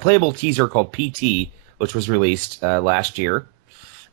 playable teaser called PT, which was released last year,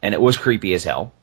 and it was creepy as hell.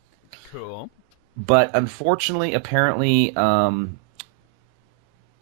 Cool. But unfortunately, apparently, Hideo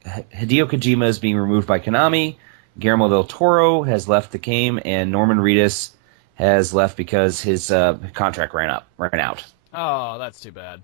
Kojima is being removed by Konami. Guillermo del Toro has left the game, and Norman Reedus has left because his contract ran out. Oh, that's too bad.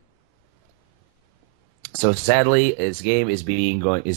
So sadly, his game is being dropped. It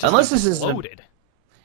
just imploded.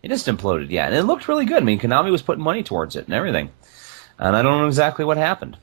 It just imploded, yeah, and it looked really good. I mean, Konami was putting money towards it and everything, and I don't know exactly what happened.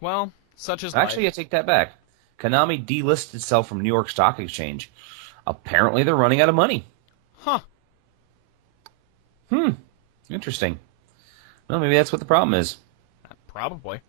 Well, such is life. Actually, I take that back. Konami delisted itself from New York Stock Exchange. Apparently, they're running out of money. Huh. Interesting. Well, maybe that's what the problem is. Probably.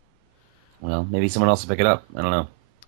Well, maybe someone else will pick it up. I don't know.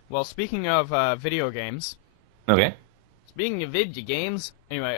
Well, speaking of video games. Okay. Speaking of video games, anyway,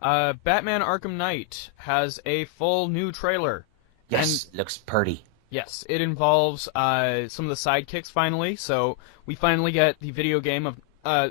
Batman Arkham Knight has a full new trailer. Yes, and looks pretty. Yes, it involves some of the sidekicks finally. So we finally get the video game of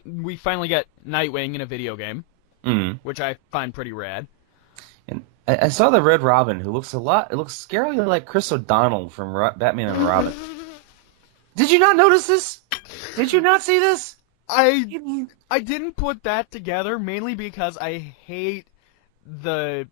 we finally get Nightwing in a video game, which I find pretty rad. And I saw the Red Robin, who looks it looks scarily like Chris O'Donnell from Batman and Robin. Did you not notice this? Did you not see this? I didn't put that together, mainly because I hate the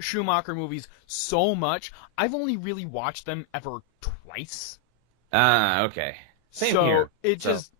Schumacher movies so much. I've only really watched them ever twice. Ah, okay. Same here. Just...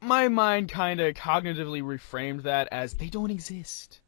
My mind kind of cognitively reframed that as they don't exist.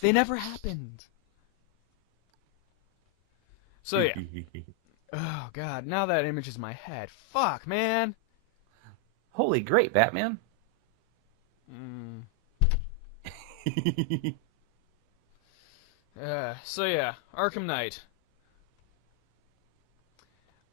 They never happened. So yeah. Oh god, now that image is in my head. Fuck, man. Holy great, Batman. So yeah, Arkham Knight.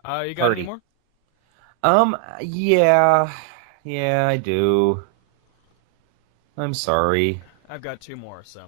You got any more? Yeah, I do. I'm sorry. I've got 2 more, so.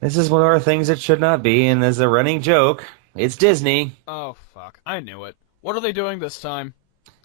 This is one of our things that should not be, and as a running joke, it's Disney. Oh, fuck. I knew it. What are they doing this time?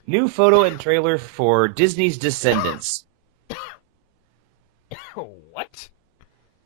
New photo and trailer for Disney's Descendants. What?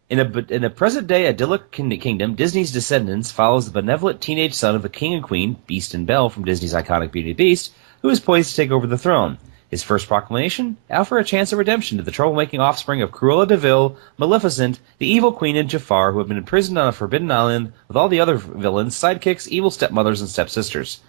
In a present-day idyllic kingdom, Disney's Descendants follows the benevolent teenage son of the king and queen, Beast and Belle from Disney's iconic Beauty and the Beast, who is poised to take over the throne. His first proclamation? Offer a chance of redemption to the troublemaking offspring of Cruella de Vil, Maleficent, the evil queen, and Jafar, who have been imprisoned on a forbidden island with all the other villains, sidekicks, evil stepmothers, and stepsisters.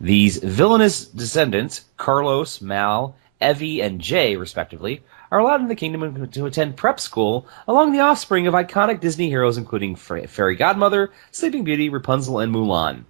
These villainous descendants, Carlos, Mal, Evie, and Jay, respectively, are allowed in the kingdom to attend prep school along the offspring of iconic Disney heroes including Fairy Godmother, Sleeping Beauty, Rapunzel, and Mulan.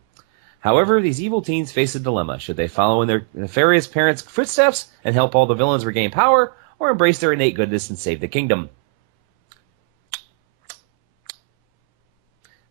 However, these evil teens face a dilemma. Should they follow in their nefarious parents' footsteps and help all the villains regain power, or embrace their innate goodness and save the kingdom?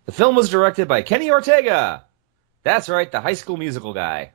The film was directed by Kenny Ortega. That's right, the High School Musical guy.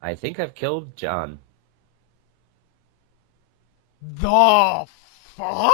I think I've killed John. The fuck?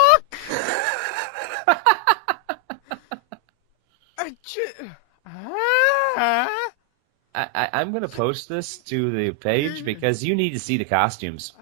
I'm going to post this to the page because you need to see the costumes.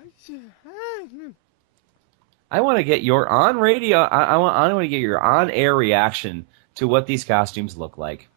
I want to get your on radio. I want to get your on air reaction to what these costumes look like.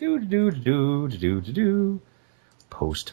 Do. Post.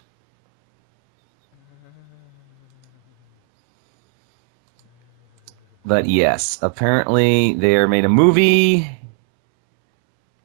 But yes, apparently they made a movie.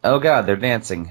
Oh god, they're dancing.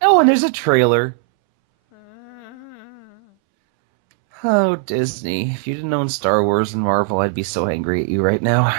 Oh, and there's a trailer. Oh, Disney. If you didn't own Star Wars and Marvel, I'd be so angry at you right now.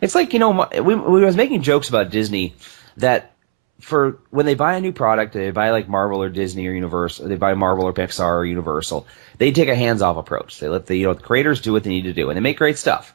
It's like, we was making jokes about Disney that for when they buy a new product, they buy like Marvel or Disney or Universal, they buy Marvel or Pixar or Universal, they take a hands-off approach. They let the creators do what they need to do, and they make great stuff.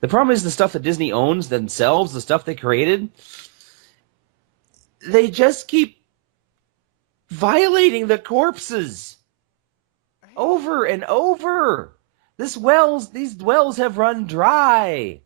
The problem is the stuff that Disney owns themselves, the stuff they created, they just keep violating the corpses over and over. These wells have run dry.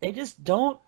They just don't.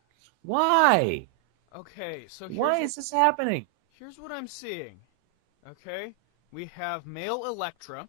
Why? Okay, so why is this happening? Here's what I'm seeing. Okay, we have male Elektra.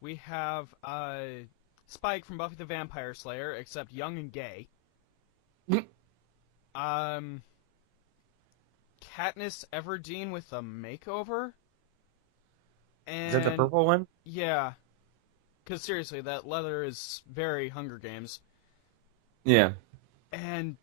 We have Spike from Buffy the Vampire Slayer, except young and gay. Katniss Everdeen with a makeover. And is that the purple one? Yeah. Because seriously, that leather is very Hunger Games. Yeah. And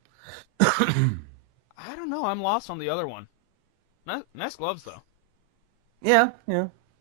I don't know, I'm lost on the other one. Nice gloves, though. Yeah.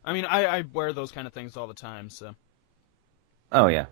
I mean, I wear those kind of things all the time, so. Oh yeah.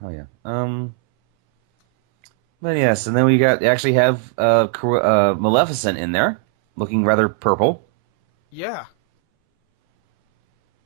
But yes, and then we actually have Maleficent in there, looking rather purple. Yeah.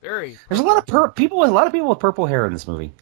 Very. There's a lot of people with purple hair in this movie.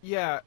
Yeah.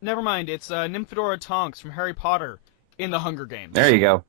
Never mind. It's Nymphadora Tonks from Harry Potter in the Hunger Games. There you go.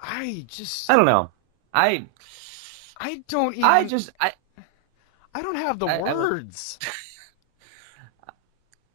I don't know. I don't even. I don't have the words.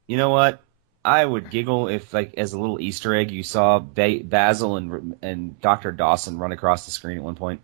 You know what? I would giggle if, like, as a little Easter egg, you saw Basil and Dr. Dawson run across the screen at one point.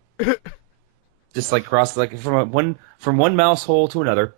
Just like cross, like from one mouse hole to another,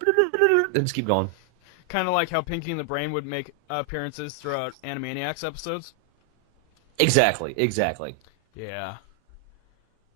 and just keep going. Kind of like how Pinky and the Brain would make appearances throughout Animaniacs episodes. Exactly. Yeah.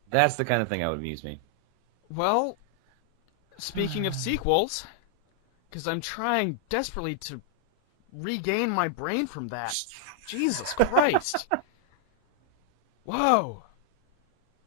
That's the kind of thing that would amuse me. Well, speaking of sequels, because I'm trying desperately to regain my brain from that. Jesus Christ. Whoa.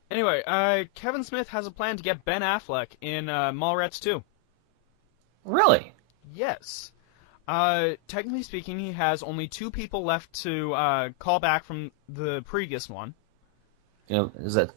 Anyway, Kevin Smith has a plan to get Ben Affleck in Mallrats 2. Really? Yes. Technically speaking, he has only 2 people left to call back from the previous one. Did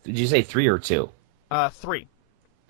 you say 3 or 2? 3.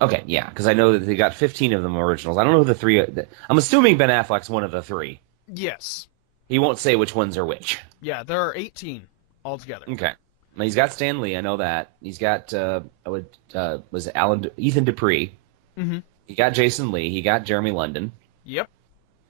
Okay, yeah, because I know that they got 15 of them originals. I don't know who the three. I'm assuming Ben Affleck's one of the three. Yes. He won't say which ones are which. Yeah, there are 18 altogether. Okay. Now, he's got Stan Lee, I know that. He's got was it Ethan Dupree. Mm-hmm. He got Jason Lee. He got Jeremy London, Yep.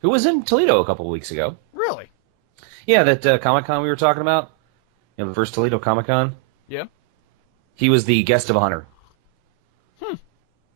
who was in Toledo a couple of weeks ago. Really? Yeah, that Comic-Con we were talking about. The first Toledo Comic-Con. Yep. He was the guest of honor. Hmm.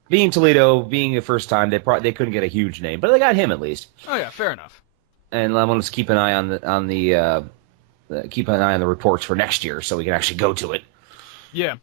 Being Toledo, being the first time, they couldn't get a huge name, but they got him at least. Oh yeah, fair enough. And I'm going to keep an eye on the reports for next year so we can actually go to it. Yeah.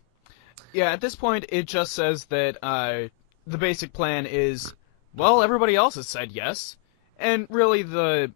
Yeah, at this point, it just says that the basic plan is, well, everybody else has said yes. And really, the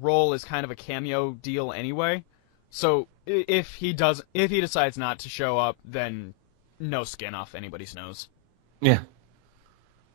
role is kind of a cameo deal anyway. So if he decides not to show up, then no skin off anybody's nose. Yeah.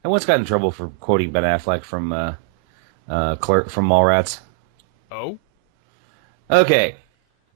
I once got in trouble for quoting Ben Affleck from from Mallrats. Oh? Okay.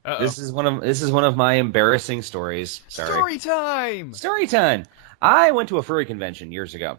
Uh-oh. This is one of my embarrassing stories. Sorry. Story time! Story time. I went to a furry convention years ago.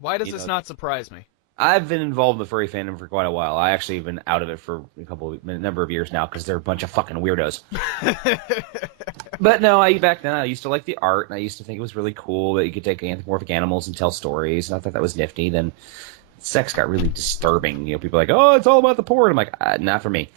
Why does this not surprise me? I've been involved in the furry fandom for quite a while. I actually have been out of it for a number of years now because they're a bunch of fucking weirdos. But no, back then I used to like the art, and I used to think it was really cool that you could take anthropomorphic animals and tell stories, and I thought that was nifty. Then sex got really disturbing. People are like, oh, it's all about the porn. I'm like, not for me.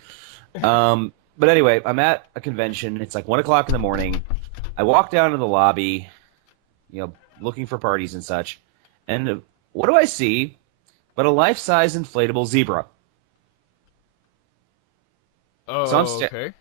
But anyway, I'm at a convention. It's like 1 o'clock in the morning. I walk down to the lobby, looking for parties and such, and what do I see but a life-size inflatable zebra? Oh, so okay.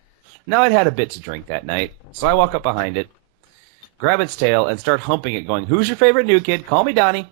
Now I'd had a bit to drink that night, so I walk up behind it, grab its tail, and start humping it, going, "Who's your favorite new kid? Call me Donnie."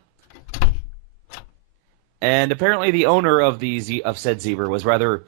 And apparently the owner of said zebra was rather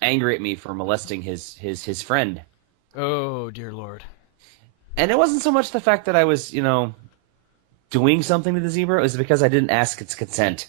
angry at me for molesting his friend. Oh, dear Lord. And it wasn't so much the fact that I was, doing something to the zebra. It was because I didn't ask its consent.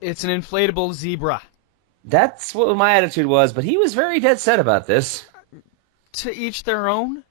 It's an inflatable zebra. That's what my attitude was, but he was very dead set about this. To each their own?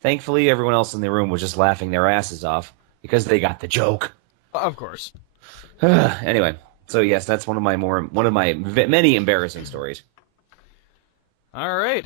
Thankfully, everyone else in the room was just laughing their asses off because they got the joke. Of course. Anyway, so yes, that's one of my many embarrassing stories. All right.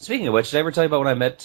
Speaking of which, did I ever tell you about when I met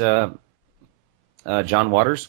John Waters?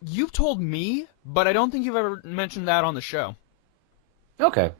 You've told me, but I don't think you've ever mentioned that on the show. Okay.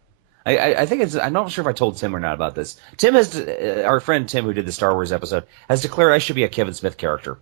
I think I'm not sure if I told Tim or not about this. Tim has, our friend Tim who did the Star Wars episode, has declared I should be a Kevin Smith character.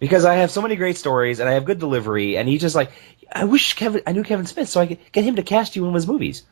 Because I have so many great stories and I have good delivery, and he just like, I wish I knew Kevin Smith so I could get him to cast you in his movies.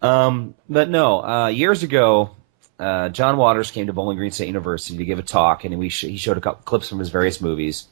But no, years ago, John Waters came to Bowling Green State University to give a talk, and he showed a couple clips from his various movies,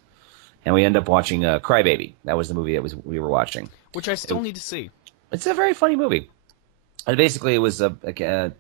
and we ended up watching Crybaby. That was the movie we were watching. Which I still need to see. It's a very funny movie. And basically, it was John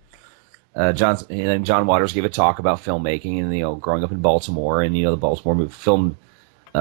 Waters gave a talk about filmmaking and growing up in Baltimore and the Baltimore film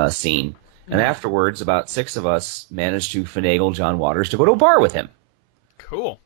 scene. And afterwards, about 6 of us managed to finagle John Waters to go to a bar with him. Cool.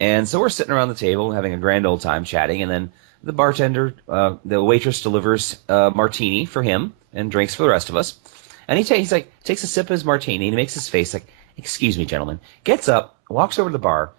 And so we're sitting around the table having a grand old time chatting, and then the bartender, the waitress delivers a martini for him and drinks for the rest of us. And he takes a sip of his martini and he makes his face like, "Excuse me, gentlemen," gets up, walks over to the bar,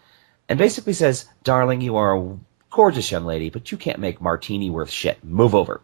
and basically says, "Darling, you are a gorgeous young lady, but you can't make martini worth shit. Move over."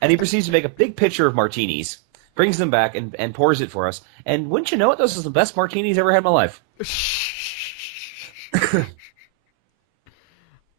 And he proceeds to make a big pitcher of martinis, brings them back and pours it for us. And wouldn't you know it, those are the best martinis I ever had in my life.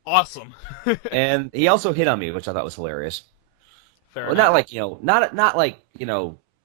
Awesome. And he also hit on me, which I thought was hilarious. Fair Well, enough. not like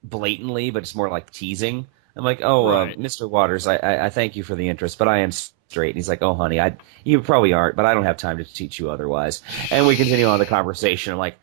blatantly, but it's more like teasing. I'm like, "Oh, Right. Mr. Waters, I thank you for the interest, but I am straight." And he's like, "Oh, honey, you probably aren't, but I don't have time to teach you otherwise." And we continue on the conversation. I'm like,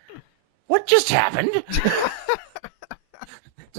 "What just happened? Did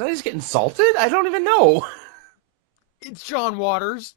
I just get insulted? I don't even know." It's John Waters.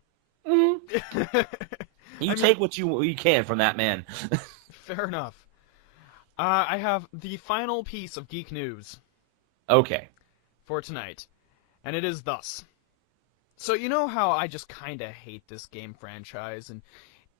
Mm-hmm. Take what you can from that man. Fair enough. I have the final piece of geek news Okay. for tonight, and it is thus. So you know how I just kind of hate this game franchise, and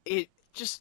it just...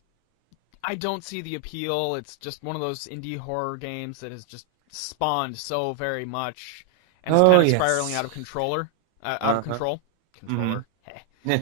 I don't see the appeal. It's just one of those indie horror games that has just spawned so very much, and it's Oh, kind of spiraling yes. out of control. Out of Uh-huh. control. Mm-hmm.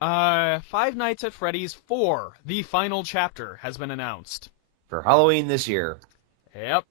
Controller. Five Nights at Freddy's 4, the final chapter, has been announced. For Halloween this year. Yep.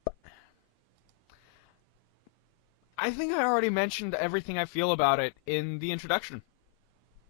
I think I already mentioned everything I feel about it in the introduction.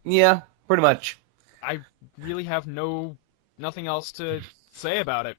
Yeah, pretty much. I really have nothing else to say about it.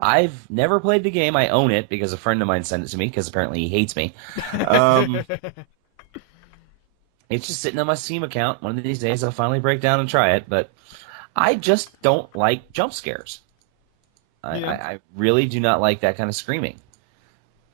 I've never played the game. I own it because a friend of mine sent it to me because apparently he hates me. Um, it's just sitting on my Steam account. One of these days I'll finally break down and try it, but I just don't like jump scares. Yeah. I really do not like that kind of screaming.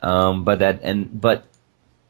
But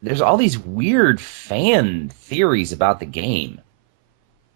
there's all these weird fan theories about the game.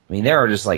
I mean, there are just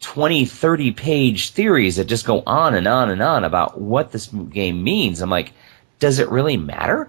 20, 30 page theories that just go on and on and on about what this game means. I'm like, does it really matter?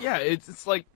Yeah, it's like,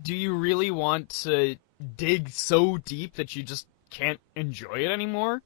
do you really want to dig so deep that you just can't enjoy it anymore?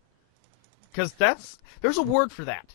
Because there's a word for that.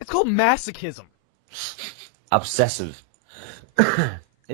It's called masochism. Obsessive.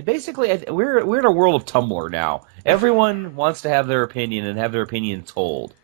Basically, we're in a world of Tumblr now. Everyone wants to have their opinion and have their opinion told.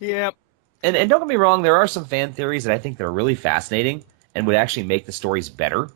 Yep. And don't get me wrong, there are some fan theories that I think that are really fascinating and would actually make the stories better.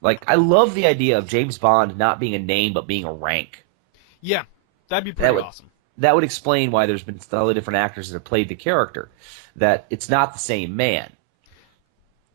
Like, I love the idea of James Bond not being a name but being a rank. Yeah, that'd be pretty awesome. That would explain why there's been all the different actors that have played the character. That it's not the same man.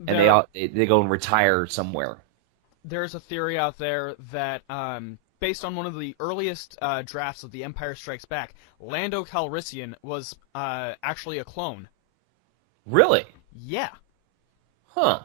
And they go and retire somewhere. There's a theory out there that, based on one of the earliest drafts of The Empire Strikes Back, Lando Calrissian was actually a clone. Really? Yeah. Huh.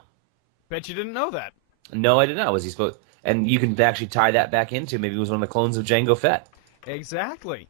Bet you didn't know that. No, I did not. Was he supposed? And you can actually tie that back into maybe he was one of the clones of Jango Fett. Exactly.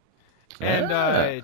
And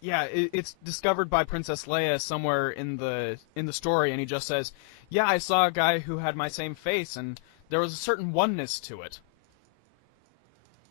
yeah, it's discovered by Princess Leia somewhere in the story, and he just says, "Yeah, I saw a guy who had my same face, and there was a certain oneness to it."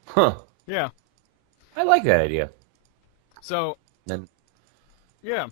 Huh. Yeah. I like that idea. So. And yeah.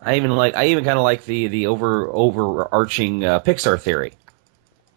I even kind of like the overarching Pixar theory.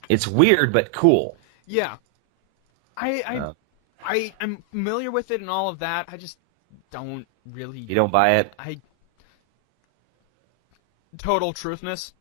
It's weird but cool. Yeah. I am familiar with it and all of that. I just don't really. You don't buy it? Total truthness.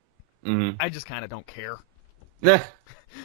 Mm-hmm. I just kind of don't care. Nah.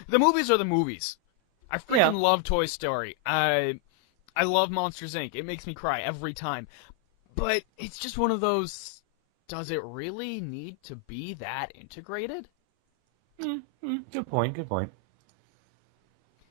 The movies are the movies. I freaking love Toy Story. I love Monsters, Inc. It makes me cry every time. But it's just one of those, does it really need to be that integrated? Good point. Well,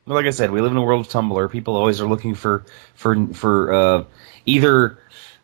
like I said, we live in a world of Tumblr. People always are looking for either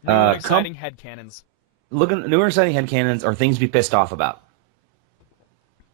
new exciting headcanons. Newer exciting headcanons or things to be pissed off about.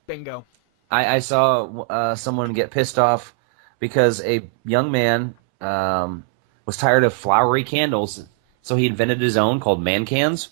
Bingo. I saw someone get pissed off because a young man was tired of flowery candles, so he invented his own called man cans.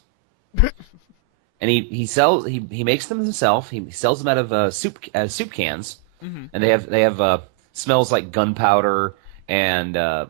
And he makes them himself. He sells them out of soup cans, mm-hmm. and they have smells like gunpowder and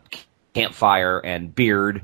campfire and beard.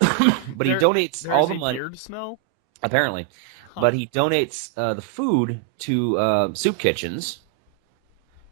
But he donates all the money. Beard smell? Apparently, but he donates the food to soup kitchens,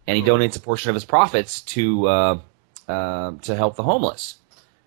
and he donates a portion of his profits to help the homeless.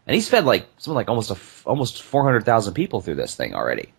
And he's fed almost 400,000 people through this thing already.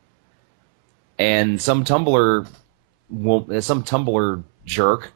And some Tumblr jerk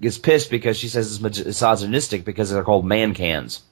gets pissed because she says it's misogynistic because they're called man cans.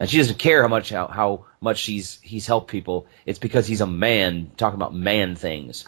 And she doesn't care how much he's helped people. It's because he's a man talking about man things.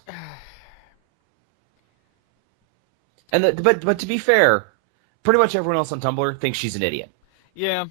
But to be fair, pretty much everyone else on Tumblr thinks she's an idiot. Yeah.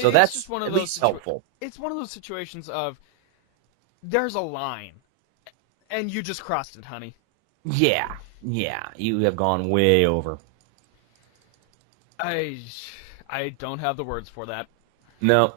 So that's just one of at least helpful. It's one of those situations of there's a line, and you just crossed it, honey. Yeah, you have gone way over. I don't have the words for that. No.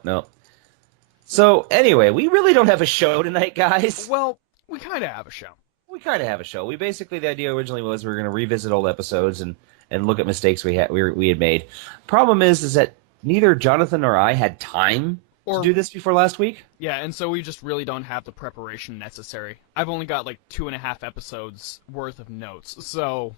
So anyway, we really don't have a show tonight, guys. Well, we kind of have a show. We basically, the idea originally was we were going to revisit old episodes and look at mistakes we had made. Problem is that neither Jonathan nor I had time to do this before last week. Yeah, and so we just really don't have the preparation necessary. I've only got like 2.5 episodes worth of notes, so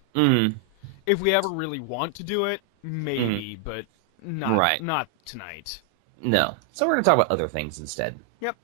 if we ever really want to do it, maybe, but not tonight. No. So we're going to talk about other things instead. Yep.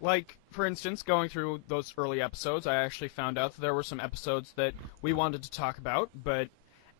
Like, for instance, going through those early episodes, I actually found out that there were some episodes that we wanted to talk about, but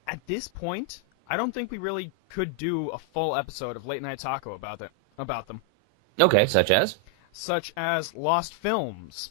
at this point, I don't think we really could do a full episode of Late Night Taco about them. Okay, such as? Such as Lost Films.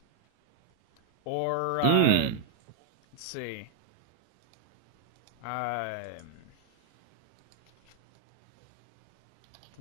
Or, let's see. Let's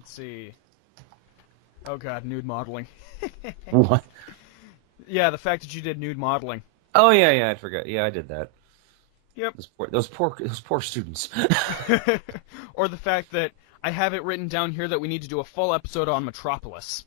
see. Oh god, nude modeling. What? Yeah, the fact that you did nude modeling. Oh yeah, I forgot. Yeah, I did that. Yep. Those poor students. Or the fact that I have it written down here that we need to do a full episode on Metropolis.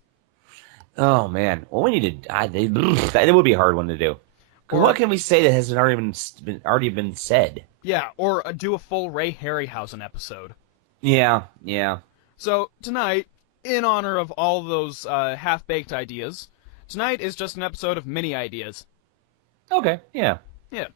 Oh man, well we need to. That would be a hard one to do. What can we say that hasn't already been said? Yeah, or do a full Ray Harryhausen episode. Yeah. So tonight, in honor of all those half-baked ideas, tonight is just an episode of mini ideas. Okay. Yeah. Yeah.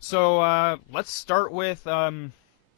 So let's start with the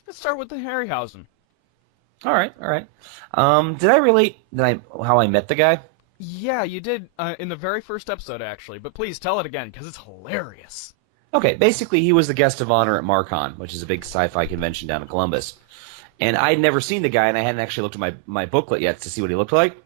Harryhausen. All right. Did I relate how I met the guy? Yeah, you did in the very first episode, actually. But please tell it again, because it's hilarious. Okay, basically he was the guest of honor at MarCon, which is a big sci-fi convention down in Columbus. And I'd never seen the guy, and I hadn't actually looked at my booklet yet to see what he looked like.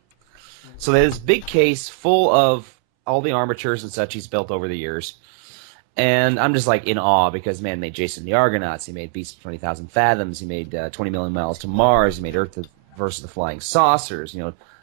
So there's this big case full of all the armatures and such he's built over the years. And I'm just like in awe because, man, made Jason the Argonauts, he made Beast of 20,000 Fathoms, he made 20 Million Miles to Mars, he made Earth versus the Flying Saucers,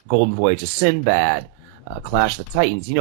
Golden Voyage of Sinbad, Clash of the Titans,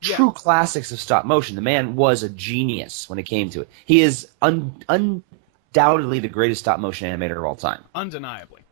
true classics of stop motion. The man was a genius when it came to it. He is undoubtedly the greatest stop motion animator of all time. Undeniably.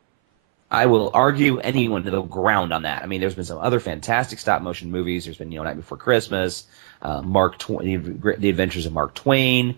I will argue anyone to the ground on that. I mean, there's been some other fantastic stop motion movies. There's been, Night Before Christmas, The Adventures of Mark Twain.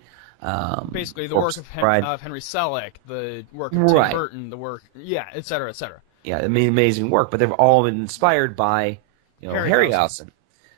Basically, the work of Henry Selick, the work of Tim Burton, et cetera, et cetera. Yeah, amazing work, but they've all been inspired by, Harryhausen.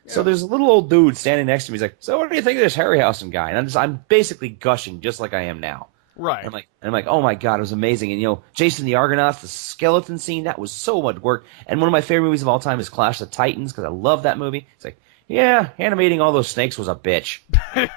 Yeah. So there's a little old dude standing next to me. He's like, "So what do you think of this Harryhausen guy?" And I'm basically gushing just like I am now. Right. And I'm like, oh my god, it was amazing. And Jason the Argonauts, the skeleton scene, that was so much work. And one of my favorite movies of all time is Clash of the Titans because I love that movie. It's like, yeah, animating all those snakes was a bitch. And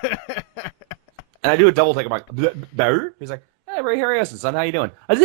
I do a double take. I'm like, Bear? He's like, hey, Ray Harryhausen, son, how you doing? And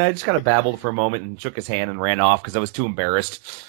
I just kind of babbled for a moment and shook his hand and ran off because I was too embarrassed.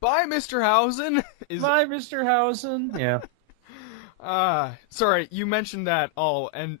Bye, Mr. Hausen. Bye, Mr. Hausen. Yeah. Sorry, you mentioned that all, and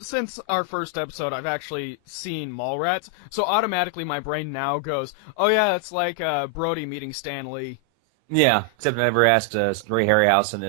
since our first episode, I've actually seen Mallrats, so automatically my brain now goes, oh yeah, it's like Brody meeting Stan Lee. Yeah, except I never asked Ray Harryhausen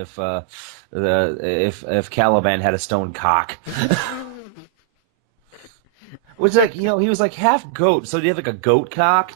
if Caliban had a stone cock. Which, he was like half goat, so do you have like a goat cock?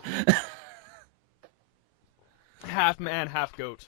Half man, half goat.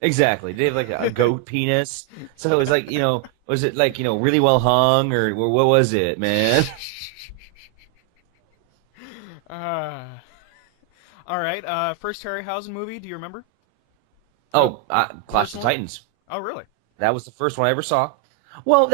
Exactly. They have like a goat penis. So it was like, was it like, really well hung, or what was it, man? All right. First Harryhausen movie, do you remember? Oh, Clash of the Titans. Oh, really? That was the first one I ever saw. Well, it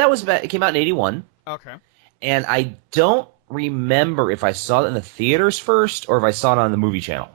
came out in 1981. Okay. And I don't remember if I saw it in the theaters first or if I saw it on the movie channel.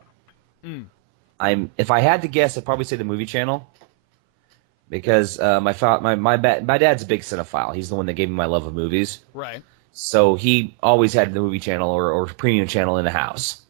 If I had to guess, I'd probably say the movie channel, because my dad's a big cinephile. He's the one that gave me my love of movies. Right. So he always had the movie channel or premium channel in the house.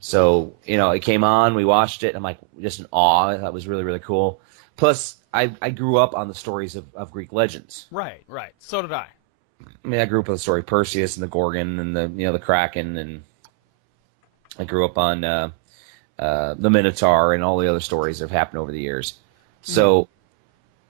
So it came on, we watched it. I'm like just in awe. I thought it was really, really cool. Plus, I grew up on the stories of Greek legends. Right. So did I. I mean, I grew up with the story of Perseus and the Gorgon and the Kraken, and I grew up on the Minotaur and all the other stories that have happened over the years. So,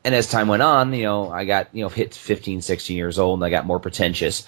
and as time went on, I got, hit 15, 16 years old, and I got more pretentious.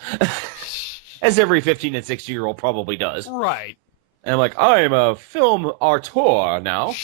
As every 15 and 16-year-old probably does. Right. And I'm like, I am a film auteur now.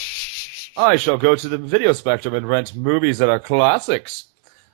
I shall go to the video spectrum and rent movies that are classics.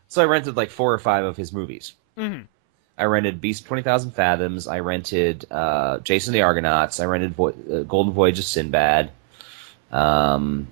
So I rented like 4 or 5 of his movies. Mm-hmm. I rented Beast of 20,000 Fathoms. I rented Jason the Argonauts. I rented Golden Voyage of Sinbad. And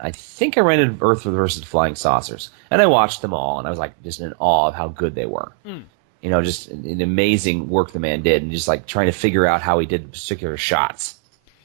I think I rented Earth versus Flying Saucers. And I watched them all, and I was like just in awe of how good they were. Mm. You know, just an amazing work the man did, and just like trying to figure out how he did particular shots.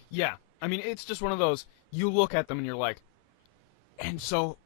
Yeah. I mean, it's just one of those, you look at them and you're like, and so,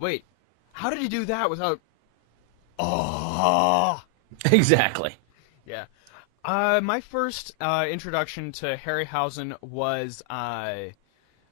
wait, how did he do that without... Oh! Exactly. Yeah. My first introduction to Harryhausen was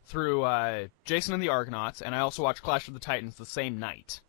through Jason and the Argonauts, and I also watched Clash of the Titans the same night.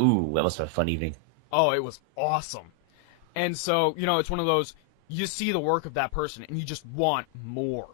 Ooh, that must have been a fun evening. Oh, it was awesome. And so, you know, it's one of those, you see the work of that person, and you just want more.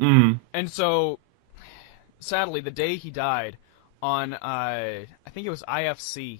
Mm. And so, sadly, the day he died on, I think it was IFC,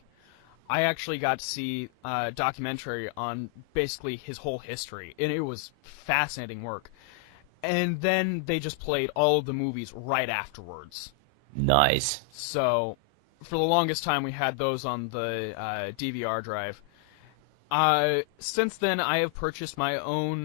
I actually got to see a documentary on basically his whole history, and it was fascinating work. And then they just played all of the movies right afterwards. Nice. So, for the longest time, we had those on the DVR drive. Since then, I have purchased my own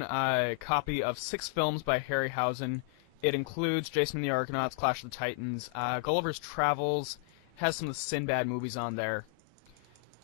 copy of 6 films by Harryhausen. It includes Jason and the Argonauts, Clash of the Titans, Gulliver's Travels, has some of the Sinbad movies on there.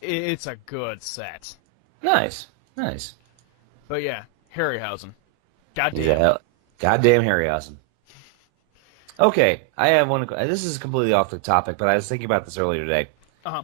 It's a good set. Nice. Nice. But yeah, Harryhausen. Goddamn. Yeah, goddamn Harryhausen. Okay, I have one. This is completely off the topic, but I was thinking about this earlier today. Uh-huh.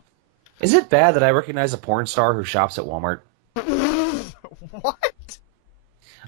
Is it bad that I recognize a porn star who shops at Walmart? What?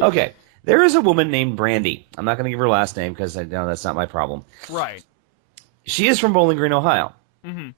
Okay, there is a woman named Brandy. I'm not going to give her last name because I know that's not my problem. Right. She is from Bowling Green, Ohio. Mm-hmm.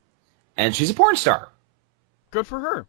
And she's a porn star. Good for her.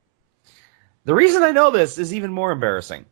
The reason I know this is even more embarrassing.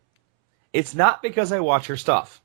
It's not because I watch her stuff.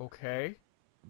Okay.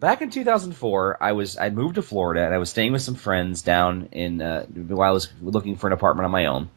Back in 2004, I moved to Florida, and I was staying with some friends down in while I was looking for an apartment on my own.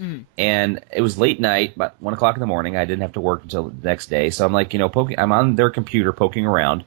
Mm. And it was late night, about 1 o'clock in the morning. I didn't have to work until the next day, so I'm like, I'm on their computer poking around,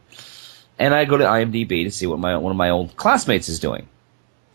and I go to IMDb to see what one of my old classmates is doing.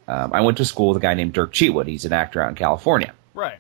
I went to school with a guy named Dirk Cheatwood. He's an actor out in California. Right.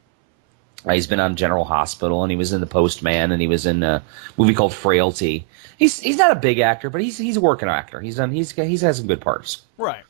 He's been on General Hospital, and he was in The Postman, and he was in a movie called Frailty. He's not a big actor, but he's a working actor. He's had some good parts. Right.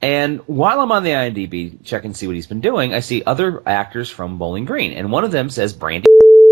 And while I'm on the IMDb checking to see what he's been doing, I see other actors from Bowling Green, and one of them says Brandy.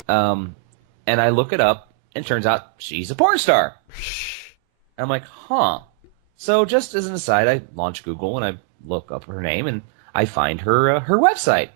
And I look it up, and it turns out she's a porn star. And I'm like, huh. So just as an aside, I launch Google and I look up her name, and I find her website.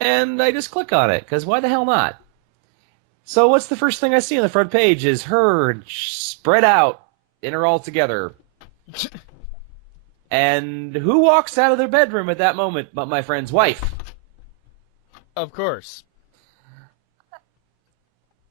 And I just click on it, because why the hell not? So what's the first thing I see on the front page is her spread out in her all together. And who walks out of their bedroom at that moment but my friend's wife? Of course.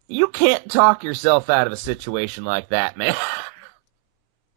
You can't talk yourself out of a situation like that, man.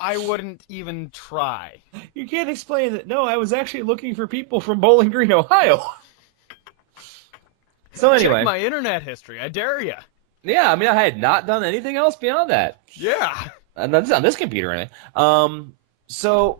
I wouldn't even try. You can't explain that. No, I was actually looking for people from Bowling Green, Ohio. So anyway. Check my internet history. I dare ya. Yeah, I mean, I had not done anything else beyond that. Yeah. On this computer, anyway. So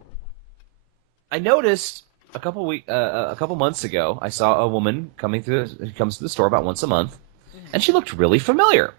I noticed a couple months ago, I saw a woman comes to the store about once a month, and she looked really familiar.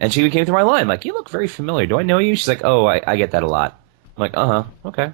And she came through my line, like, you look very familiar. Do I know you? She's like, oh, I get that a lot. I'm like, uh-huh, okay.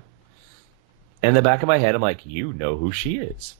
And in the back of my head, I'm like, you know who she is.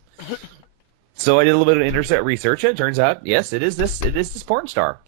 So I did a little bit of internet research, and it turns out, yes, it is this porn star.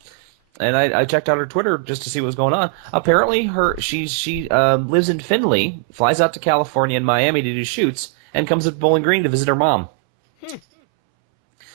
And I checked out her Twitter just to see what was going on. Apparently, she lives in Findlay, flies out to California and Miami to do shoots, and comes to Bowling Green to visit her mom.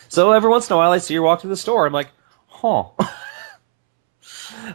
So every once in a while, I see her walk through the store. I'm like, huh.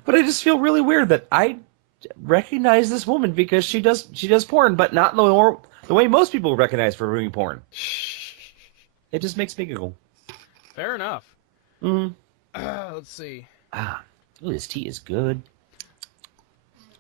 But I just feel really weird that I recognize this woman because she does porn, but not the way most people recognize for doing porn. It just makes me giggle. Fair enough. Mm-hmm. Let's see. Ooh, this tea is good.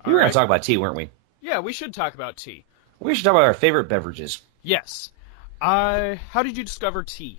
We were going to talk about tea, weren't we? Yeah, we should talk about tea. We should talk about our favorite beverages. Yes. How did you discover tea?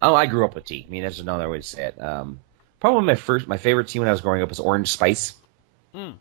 Oh, I grew up with tea. I mean, that's another way to say it. Probably my favorite tea when I was growing up was Orange Spice. Mm.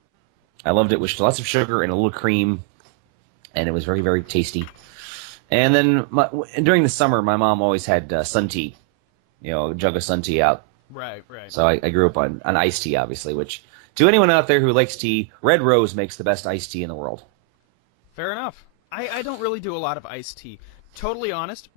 I loved it with lots of sugar and a little cream, and it was very, very tasty. And then during the summer, my mom always had sun tea, a jug of sun tea out. Right, right. So I grew up on iced tea, obviously, which, to anyone out there who likes tea, Red Rose makes the best iced tea in the world. Fair enough. I don't really do a lot of iced tea. Totally honest.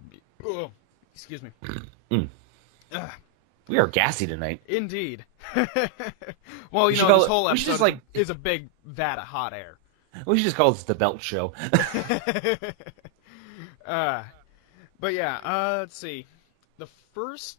Ugh, excuse me. We are gassy tonight. Indeed. Well, this whole episode is a big vat of hot air. We should just call this the Belt Show. But yeah, let's see. The first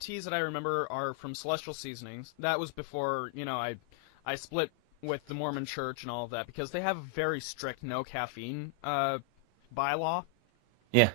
teas that I remember are from Celestial Seasonings. That was before, I split with the Mormon Church and all of that, because they have a very strict no caffeine bylaw. Yeah.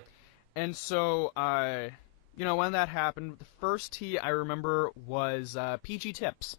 And so, when that happened, the first tea I remember was PG Tips.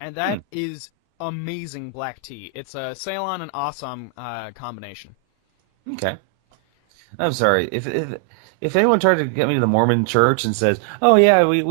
And that is amazing black tea. It's a Ceylon and Assam combination. Okay. I'm sorry. If anyone tried to get me to the Mormon Church and says, "Oh yeah, we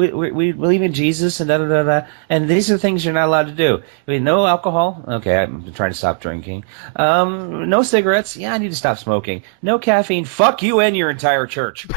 believe in Jesus and da da da da, and these are things you're not allowed to do. I mean, no alcohol. Okay, I'm trying to stop drinking. No cigarettes. Yeah, I need to stop smoking. No caffeine. Fuck you and your entire church."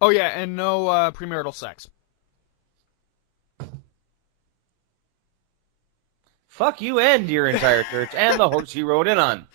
Oh yeah, and no premarital sex. Fuck you and your entire church and the horse you rode in on.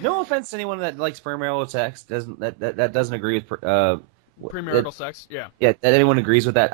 No offense to anyone that likes premarital sex, that doesn't agree with premarital sex. Yeah. Yeah, that anyone agrees with that.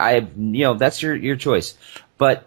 That's your choice. But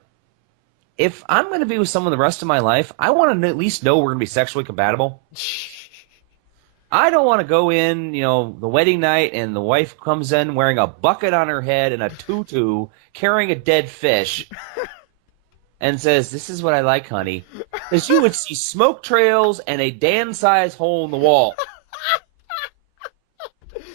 if I'm going to be with someone the rest of my life, I want to at least know we're going to be sexually compatible. I don't want to go in, the wedding night and the wife comes in wearing a bucket on her head and a tutu, carrying a dead fish. And says, "This is what I like, honey." Because you would see smoke trails and a Dan-sized hole in the wall.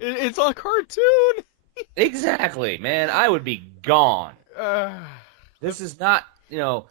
It's a cartoon. Exactly, man. I would be gone. This is not, I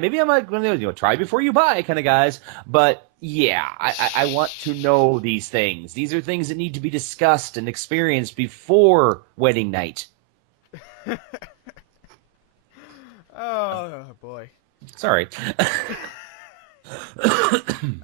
maybe I'm not going to try before you buy kind of guys, but yeah, I want to know these things. These are things that need to be discussed and experienced before wedding night. Oh, boy. Sorry.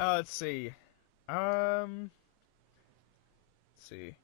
Let's see. Let's see.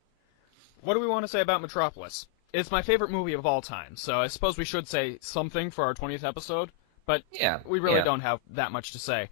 What do we want to say about Metropolis? It's my favorite movie of all time, so I suppose we should say something for our 20th episode, but yeah, we really don't have that much to say.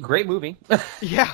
Great movie. Yeah.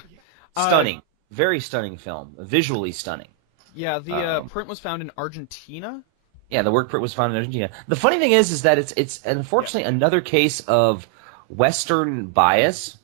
Stunning. Very stunning film. Visually stunning. Yeah, the print was found in Argentina. Yeah, the work print was found in Argentina. The funny thing is that it's unfortunately another case of Western bias,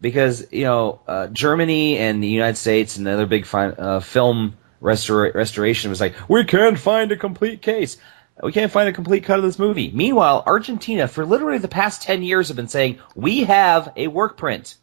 because Germany and the United States and the other big film restoration was like, we can't find a complete case, we can't find a complete cut of this movie. Meanwhile, Argentina for literally the past 10 years have been saying, we have a work print,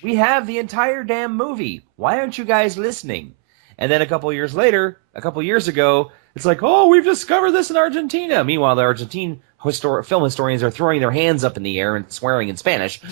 we have the entire damn movie. Why aren't you guys listening? And then a couple years ago. It's like, oh, we've discovered this in Argentina. Meanwhile, the Argentine film historians are throwing their hands up in the air and swearing in Spanish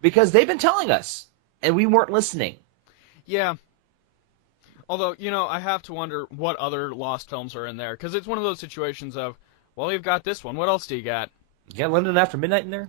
because they've been telling us, and we weren't listening. Yeah. Although, I have to wonder what other lost films are in there, because it's one of those situations of, well, you've got this one. What else do you got? You got London After Midnight in there?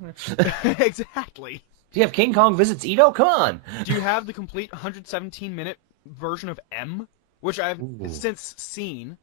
Exactly. Do you have King Kong Visits Edo? Come on. Do you have the complete 117-minute version of M? Which I've since seen.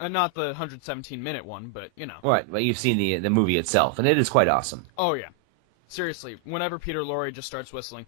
Not the 117-minute one, but, Right, well, you've seen the movie itself, and it is quite awesome. Oh, yeah. Seriously, whenever Peter Lorre just starts whistling.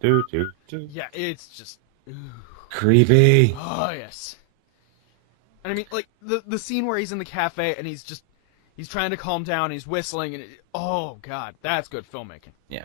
Yeah, it's just... creepy. Oh, yes. And I mean, like, the scene where he's in the cafe, and he's trying to calm down, he's whistling, and oh, God, that's good filmmaking. Yeah.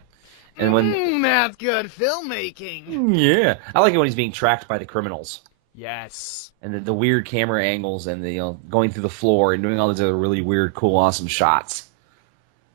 And when that's good filmmaking. Yeah, I like it when he's being tracked by the criminals. Yes. And the weird camera angles and the going through the floor and doing all these other really weird, cool, awesome shots.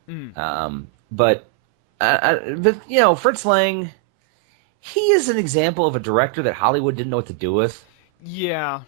But Fritz Lang, he is an example of a director that Hollywood didn't know what to do with. Yeah.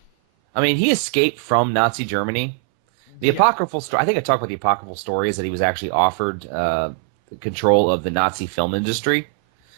I mean, he escaped from Nazi Germany. The apocryphal story. I think I talked about the apocryphal story is that he was actually offered control of the Nazi film industry,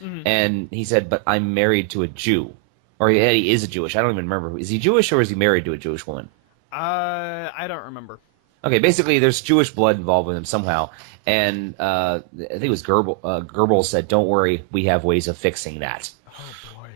and he said, "But I'm married to a Jew," or he is a Jewish. I don't even remember. Is he Jewish or is he married to a Jewish woman? I don't remember. Okay, basically, there's Jewish blood involved with him somehow, and I think it was Goebbels said, "Don't worry, we have ways of fixing that." Oh boy.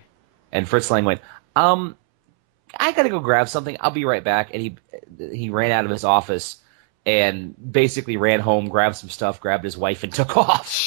And Fritz Lang went, I gotta go grab something. I'll be right back. And he ran out of his office and basically ran home, grabbed some stuff, grabbed his wife, and took off,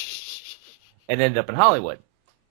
and ended up in Hollywood.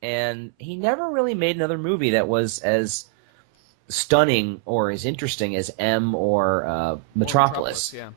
And he never really made another movie that was as stunning or as interesting as M or Metropolis. Yeah.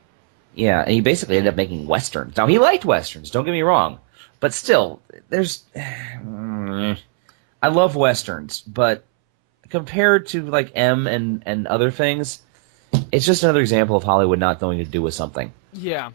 Yeah, and he basically ended up making westerns. Now, he liked westerns, don't get me wrong, but still, there's I love westerns, but compared to like M and other things, it's just another example of Hollywood not knowing what to do with something. Yeah.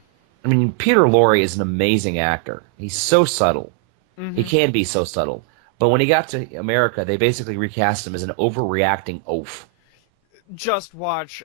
I mean, Peter Lorre is an amazing actor. He's so subtle. Mm-hmm. He can be so subtle. But when he got to America, they basically recast him as an overreacting oaf. Just watch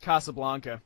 Casablanca.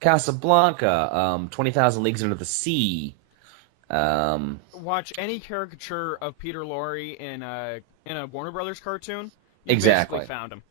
Casablanca, 20,000 Leagues Under the Sea. Watch any caricature of Peter Lorre in a Warner Brothers cartoon. You Exactly. basically found him.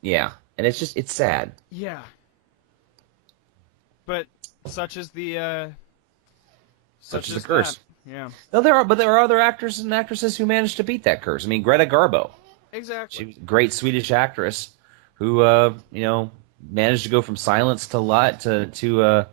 Yeah, and it's sad. Yeah. But such is the Such is the curse. That. Yeah. No, there are other actors and actresses who managed to beat that curse. I mean, Greta Garbo. Exactly. She was a great Swedish actress who managed to go from silence to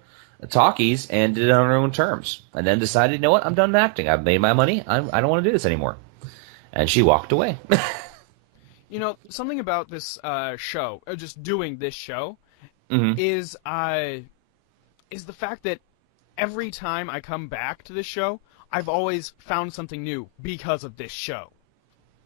talkies and did it on her own terms, and then decided, you know what, I'm done acting. I've made my money. I don't want to do this anymore, and she walked away. You know, something about this show, just doing this show, mm-hmm. is the fact that every time I come back to this show, I've always found something new because of this show.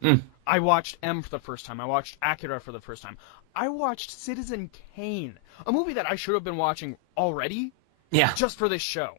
Mm. I watched M for the first time. I watched Acura for the first time. I watched Citizen Kane, a movie that I should have been watching already, yeah, just for this show.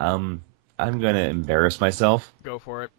I'm gonna embarrass myself. Go for it.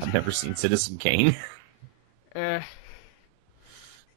I've never seen Citizen Kane.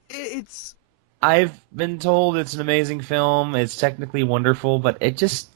It's... I've been told it's an amazing film. It's technically wonderful, but it just...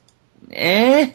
To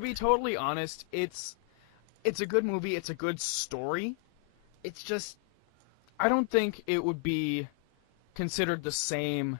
be totally honest, it's a good movie. It's a good story. It's just... I don't think it would be considered the same...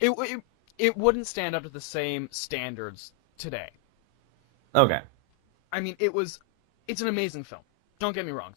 It wouldn't stand up to the same standards today. Okay. I mean, it's an amazing film. Don't get me wrong.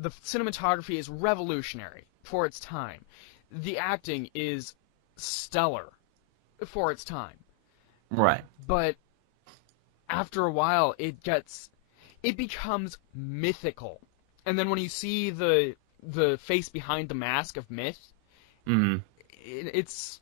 The cinematography is revolutionary for its time. The acting is stellar for its time. Right. But after a while, it becomes mythical. And then when you see the face behind the mask of myth, mm-hmm. it's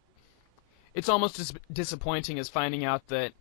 almost as disappointing as finding out that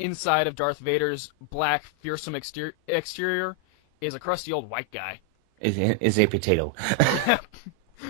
inside of Darth Vader's black, fearsome exterior is a crusty old white guy. Is a potato.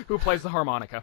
Who plays the harmonica.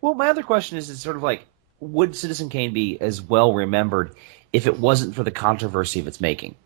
Well, my other question is sort of like, would Citizen Kane be as well remembered if it wasn't for the controversy of its making?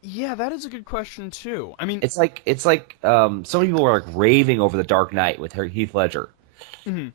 Yeah, that is a good question too. I mean, it's like some people were like raving over The Dark Knight with Heath Ledger, mm-hmm.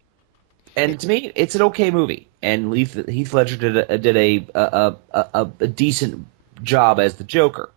and to me, it's an okay movie. And Heath Ledger did a decent job as the Joker.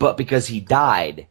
But because he died,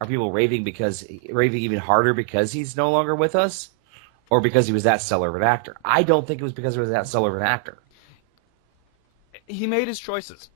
are people raving even harder because he's no longer with us? Or because he was that stellar of an actor? I don't think it was because he was that stellar of an actor. He made his choices.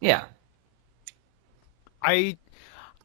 Yeah. I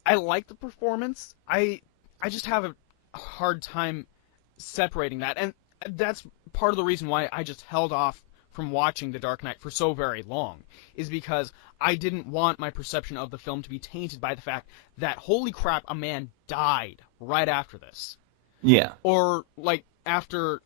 like the performance. I just have a hard time separating that. And that's part of the reason why I just held off from watching The Dark Knight for so very long, is because I didn't want my perception of the film to be tainted by the fact that, holy crap, a man died right after this. Yeah. Or, like, after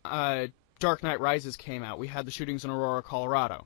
Dark Knight Rises came out, we had the shootings in Aurora, Colorado.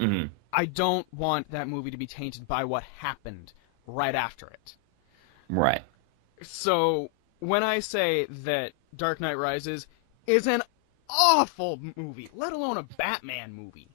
Mm-hmm. I don't want that movie to be tainted by what happened right after it. Right. So, when I say that Dark Knight Rises is an awful movie, let alone a Batman movie.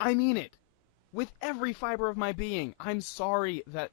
I mean it. With every fiber of my being, I'm sorry that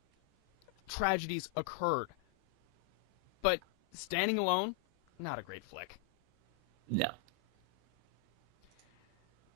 tragedies occurred. But standing alone, not a great flick. No.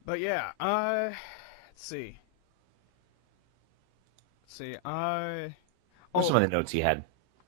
But yeah, let's see. What are some of the notes you had?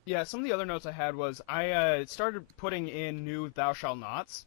Yeah, some of the other notes I had was I started putting in new Thou Shalt Nots.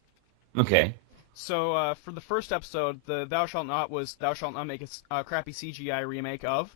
Okay. So for the first episode, the Thou Shalt Not was Thou Shalt Not make a crappy CGI remake of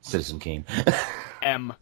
Citizen Kane. M.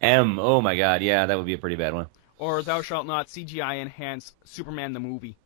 M. Oh my God, yeah, that would be a pretty bad one. Or Thou Shalt Not CGI enhance Superman the movie.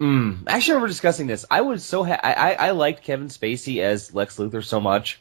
Actually, I remember discussing this. I was so I liked Kevin Spacey as Lex Luthor so much.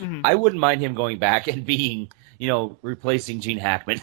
Mm-hmm. I wouldn't mind him going back and being, replacing Gene Hackman.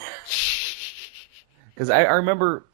Because I remember,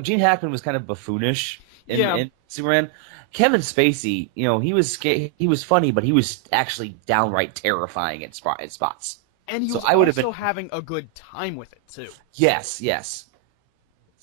Gene Hackman was kind of buffoonish in Superman. Kevin Spacey, he was funny, but he was actually downright terrifying at spots. And he was also having a good time with it too. Yes.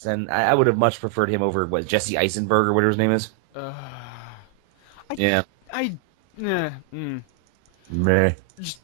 And I would have much preferred him over Jesse Eisenberg or whatever his name is. Meh. Just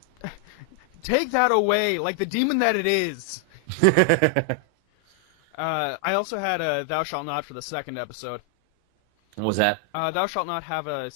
take that away, like the demon that it is. I also had a Thou Shalt Not for the second episode. What was that? Thou Shalt Not have a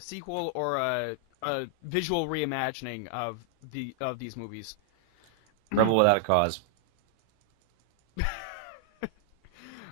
sequel or a visual reimagining of these movies. Rebel Without a Cause.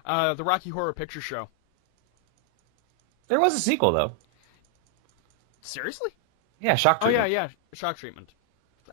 The Rocky Horror Picture Show. There was a sequel, though. Seriously? Yeah, Shock Treatment. Oh, yeah, Shock Treatment.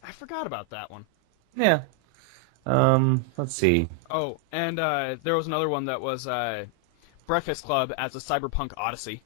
I forgot about that one. Yeah. Let's see. Oh, and there was another one that was Breakfast Club as a Cyberpunk Odyssey.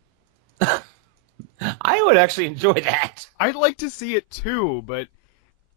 I would actually enjoy that. I'd like to see it too, but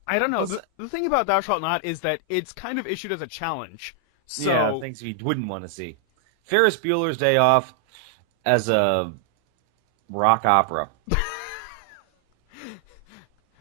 I don't know. The thing about Thou Shalt Not is that it's kind of issued as a challenge. So, yeah, things you wouldn't want to see. Ferris Bueller's Day Off as a rock opera.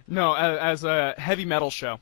No, as a heavy metal show.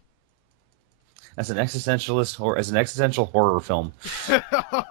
As an existential horror film.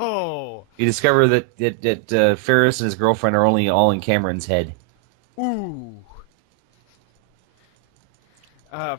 Oh. You discover that Ferris and his girlfriend are only all in Cameron's head. Ooh.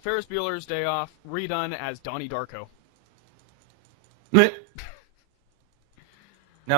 Ferris Bueller's Day Off redone as Donnie Darko. Now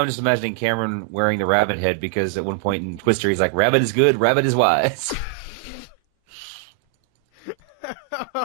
I'm just imagining Cameron wearing the rabbit head because at one point in Twister he's like, "Rabbit is good, rabbit is wise."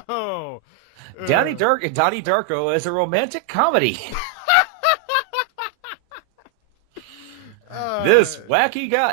Oh. Donnie Darko is a romantic comedy. This wacky guy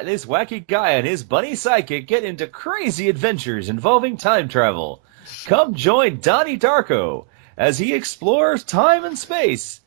and his bunny sidekick get into crazy adventures involving time travel. Come join Donnie Darko as he explores time and space.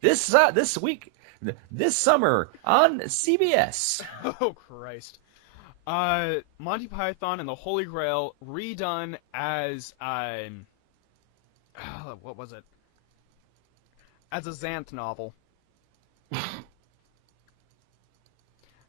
This summer on CBS. Oh Christ. Monty Python and the Holy Grail redone as what was it? As a Xanth novel.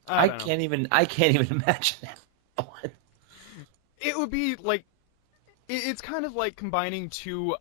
I can't even imagine that one. It would be like it's kind of like combining two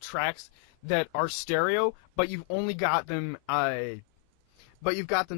tracks that are stereo, but you've only got them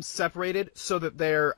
separated so that they're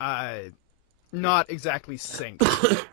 not exactly synced.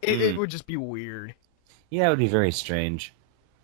It would just be weird. Yeah, it would be very strange.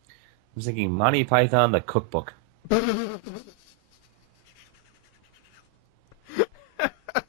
I was thinking Monty Python the Cookbook.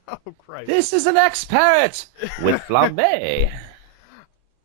Oh Christ! This is an ex-parrot with flambe.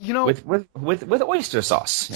With oyster sauce.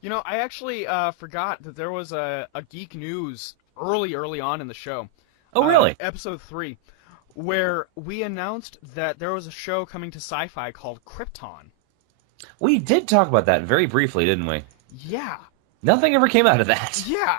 Yeah. I actually forgot that there was a Geek News early on in the show. Oh, really? Episode 3, where we announced that there was a show coming to Sci-Fi called Krypton. We did talk about that very briefly, didn't we? Yeah. Nothing ever came out of that. Yeah.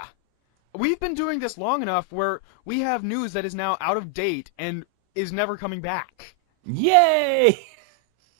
We've been doing this long enough where we have news that is now out of date and is never coming back. Yay!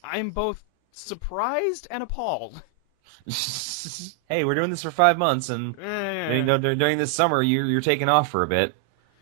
I'm both surprised and appalled. Hey, we're doing this for 5 months, and during this summer, you're taking off for a bit.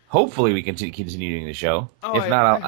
Hopefully, we can continue doing the show. Oh, If not,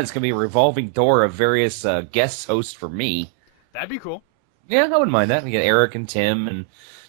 it's going to be a revolving door of various guest hosts for me. That'd be cool. Yeah, I wouldn't mind that. We get Eric and Tim, and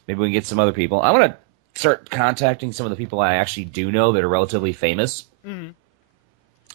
maybe we can get some other people. I want to start contacting some of the people I actually do know that are relatively famous. Mm-hmm.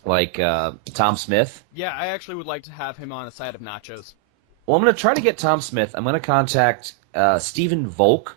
Like Tom Smith. Yeah, I actually would like to have him on a side of nachos. Well, I'm going to try to get Tom Smith. I'm going to contact Stephen Volk,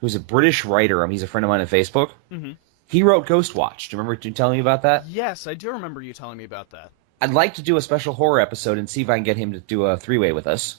who's a British writer. He's a friend of mine on Facebook. Mm-hmm. He wrote Ghostwatch. Do you remember telling me about that? Yes, I do remember you telling me about that. I'd like to do a special horror episode and see if I can get him to do a three-way with us.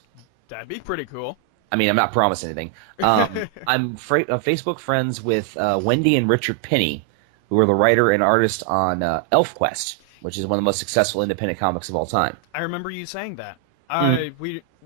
That'd be pretty cool. I mean, I'm not promising anything. I'm Facebook friends with Wendy and Richard Penny, who are the writer and artist on ElfQuest, which is one of the most successful independent comics of all time. I remember you saying that.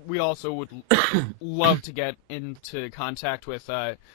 We also would love to get into contact with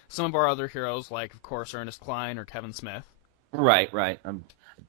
some of our other heroes, like, of course, Ernest Cline or Kevin Smith. Right. I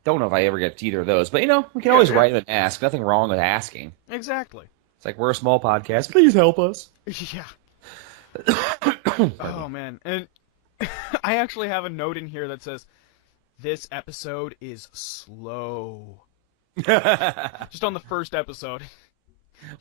don't know if I ever get to either of those, but, we can always write and ask. Nothing wrong with asking. Exactly. It's like, we're a small podcast. Please help us. Yeah. Oh, man. And I actually have a note in here that says, this episode is slow. Just on the first episode.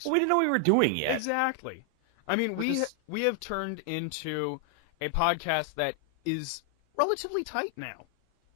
Well, we didn't know we were doing yet. Exactly. I mean, we have turned into a podcast that is relatively tight now.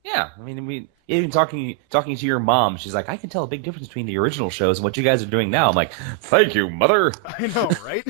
Yeah, I mean, even talking to your mom, she's like, I can tell a big difference between the original shows and what you guys are doing now. I'm like, thank you, mother. I know, right?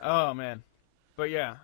Oh, man. But yeah,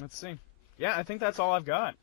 let's see. Yeah, I think that's all I've got.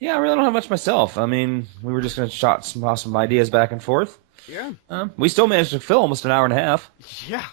Yeah, I really don't have much myself. I mean, we were just going to shot some ideas back and forth. Yeah. We still managed to fill almost an hour and a half. Yeah.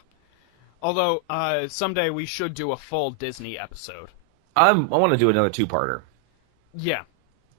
Although, someday we should do a full Disney episode. I want to do another two-parter. Yeah.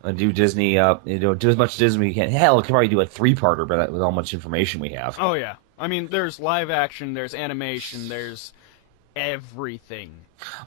Do Disney, do as much Disney as we can. Hell, we could probably do a three-parter, but with all much information we have. Oh, yeah. I mean, there's live action, there's animation, there's everything.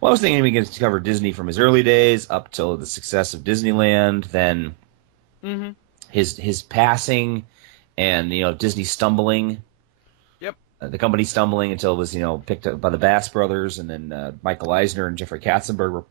Well, I was thinking we could cover Disney from his early days up till the success of Disneyland, then his passing, and Disney stumbling. Yep. The company stumbling until it was picked up by the Bass brothers, and then Michael Eisner and Jeffrey Katzenberg were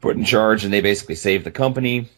put in charge, and they basically saved the company.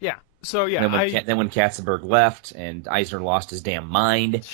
Yeah. So yeah. Then when Katzenberg left, and Eisner lost his damn mind.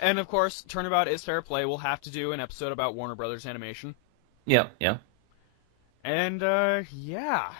And of course, Turnabout is Fair Play. We'll have to do an episode about Warner Brothers Animation. Yeah. And yeah.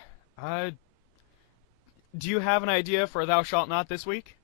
Do you have an idea for Thou Shalt Not this week?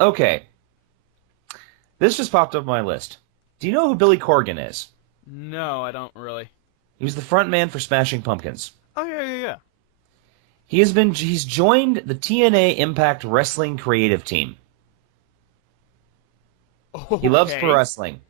Okay. This just popped up on my list. Do you know who Billy Corgan is? No, I don't really. He was the front man for Smashing Pumpkins. Oh, yeah. He's joined the TNA Impact Wrestling creative team. Okay. He loves pro wrestling.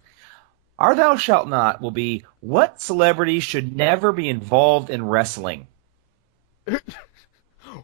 Our Thou Shalt Not will be, what celebrity should never be involved in wrestling?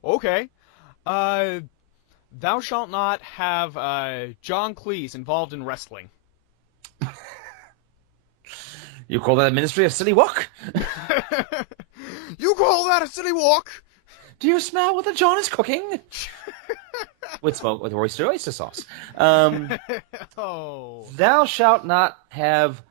Okay. Thou Shalt Not have John Cleese involved in wrestling. You call that a ministry of silly walk? You call that a silly walk? Do you smell what the John is cooking? With oyster sauce. Oh. Thou shalt not have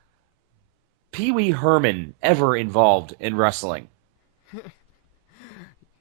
Pee Wee Herman ever involved in wrestling.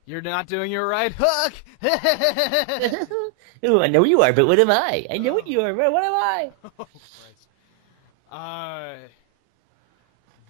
You're not doing your right hook. Ooh, I know you are, but what am I? I know what you are, but what am I? Oh, Christ.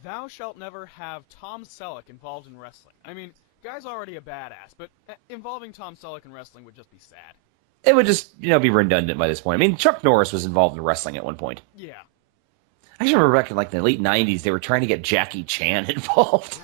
Thou shalt never have Tom Selleck involved in wrestling. I mean, guy's already a badass, but involving Tom Selleck in wrestling would just be sad. It would just, be redundant by this point. I mean, Chuck Norris was involved in wrestling at one point. Yeah. I actually remember back in, the late 90s, they were trying to get Jackie Chan involved.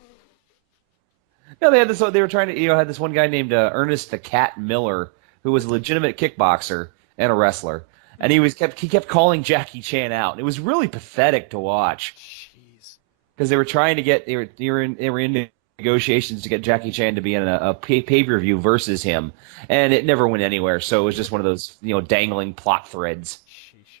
No, they had this. They were trying to, had this one guy named Ernest the Cat Miller, who was a legitimate kickboxer and a wrestler, and he kept calling Jackie Chan out. It was really pathetic to watch. Jeez. Because they were trying to get, they were in negotiations to get Jackie Chan to be in a pay-per-view versus him, and it never went anywhere. So it was just one of those, dangling plot threads. Sheesh.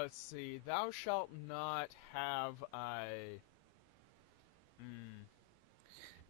Let's see. Thou shalt not have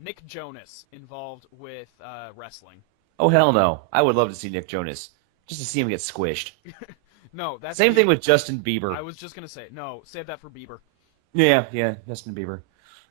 Nick Jonas involved with wrestling. Oh, hell no. I would love to see Nick Jonas. Just to see him get squished. No, that's... Same thing with Justin Bieber. I was just going to say, no, save that for Bieber. Yeah, Justin Bieber.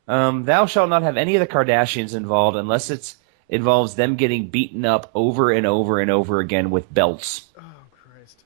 Thou shalt not have any of the Kardashians involved unless it involves them getting beaten up over and over and over again with belts. Oh, Christ.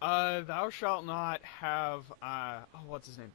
Thou shalt not have, what's his name?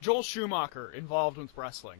Joel Schumacher involved with wrestling.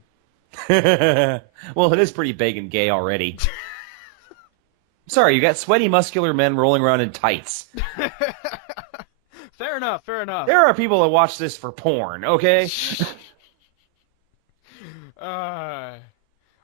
Well, it is pretty big and gay already. Sorry, you got sweaty, muscular men rolling around in tights. Fair enough. There are people that watch this for porn, okay?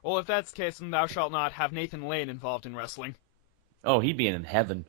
Well, if that's the case, then thou shalt not have Nathan Lane involved in wrestling. Oh, he'd be in heaven.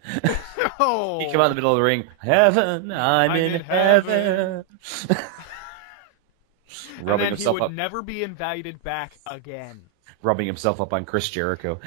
Oh. He'd come out in the middle of the ring. Heaven, I'm in heaven. And then he would never be invited back again. Rubbing himself up on Chris Jericho.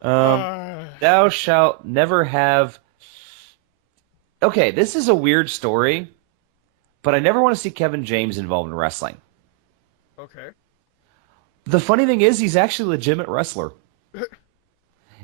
Thou shalt never have... Okay, this is a weird story, but I never want to see Kevin James involved in wrestling. Okay. The funny thing is, he's actually a legitimate wrestler.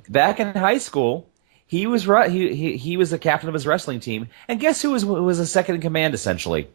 Back in high school, he was he was the captain of his wrestling team, and guess who was a second in command, essentially?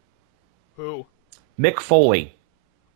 Who? Mick Foley.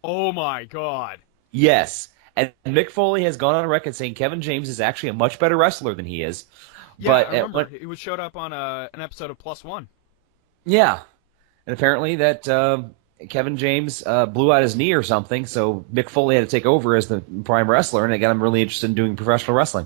Oh my God. Yes, and Mick Foley has gone on record saying Kevin James is actually a much better wrestler than he is. Yeah, but I remember. He showed up on an episode of Plus One. Yeah, and apparently that Kevin James blew out his knee or something, so Mick Foley had to take over as the prime wrestler, and it got him really interested in doing professional wrestling.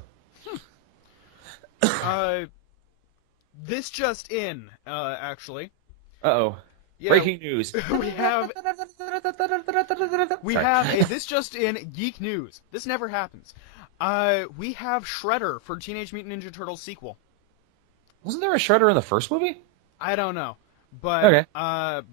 This just in, actually. Uh-oh. Yeah, breaking news. We have a this just in geek news. This never happens. We have Shredder for Teenage Mutant Ninja Turtles sequel. Wasn't there a Shredder in the first movie? I don't know. But okay.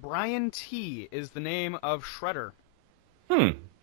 Brian T. is the name of Shredder.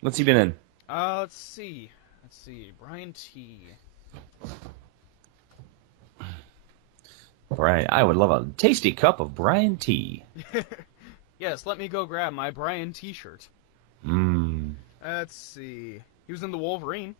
What's he been in? Let's see. Brian T. Brian, I would love a tasty cup of Brian T. Yes, let me go grab my Brian T-shirt. Let's see. He was in the Wolverine.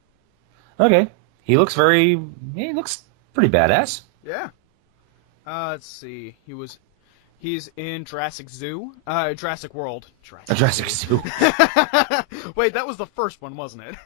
Okay. He looks pretty badass. Yeah. Let's see. He's in Jurassic Zoo. Jurassic World. Jurassic Zoo. Wait, that was the first one, wasn't it?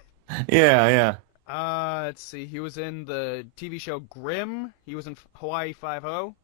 Yeah. Let's see. He was in the TV show Grimm. He was in Hawaii Five-0.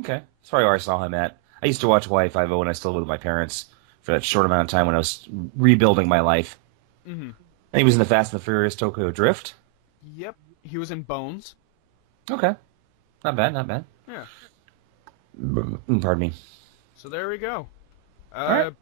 Okay. That's probably where I saw him at. I used to watch Hawaii Five-0 when I was still with my parents for that short amount of time when I was rebuilding my life. Mm-hmm. And he was in the Fast and the Furious Tokyo Drift. Yep. He was in Bones. Okay. Not bad. Yeah. Pardon me. So there we go. Right.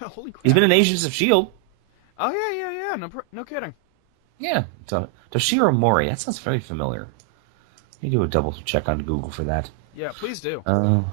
Holy crap. He's been in Agents of S.H.I.E.L.D. Oh, yeah. No kidding. Yeah. Toshiro Mori. That sounds very familiar. Let me do a double check on Google for that. Yeah, please do. Oh,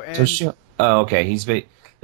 and... okay.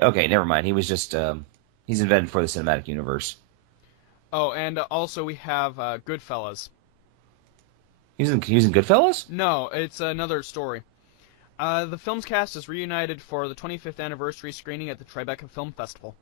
Okay, never mind. He was just... he's invented for the cinematic universe. Oh, and also we have Goodfellas. He was in Goodfellas? No, it's another story. The film's cast is reunited for the 25th anniversary screening at the Tribeca Film Festival.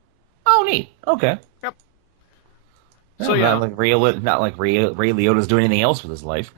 Oh, neat. Okay. Yep. So yeah, not like Ray Liotta's doing anything else with his life.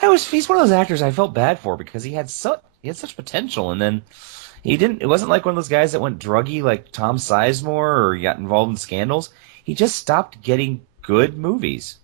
He's one of those actors I felt bad for because he had such potential, and then he didn't. It wasn't like one of those guys that went druggy like Tom Sizemore or got involved in scandals. He just stopped getting good movies.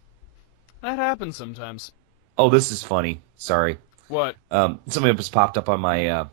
That happens sometimes. Oh, this is funny. Sorry. What? Something just popped up on my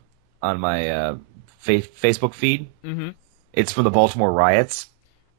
Facebook feed. Mm-hmm. It's from the Baltimore riots.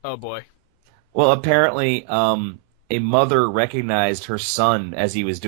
Oh boy. Well, apparently, a mother recognized her son as he was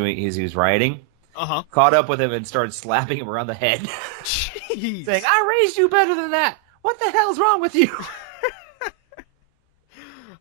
rioting. Caught up with him and started slapping him around the head. Jeez. Saying, "I raised you better than that. What the hell's wrong with you?"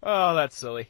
Oh, that's silly.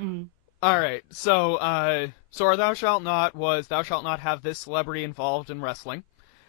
Mm. All right, so our thou shalt not was thou shalt not have this celebrity involved in wrestling.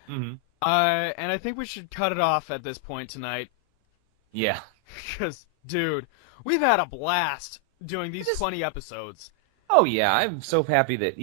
Mm-hmm. And I think we should cut it off at this point tonight. Yeah. Because, dude, we've had a blast doing these 20 episodes. Oh, yeah, I'm so happy that,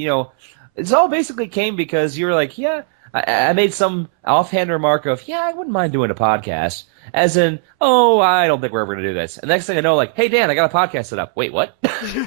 it's all basically came because you were like, yeah, I made some offhand remark of, yeah, I wouldn't mind doing a podcast. As in, oh, I don't think we're ever going to do this. And next thing I know, like, hey, Dan, I got a podcast set up. Wait, what?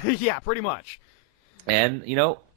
Yeah, pretty much. And,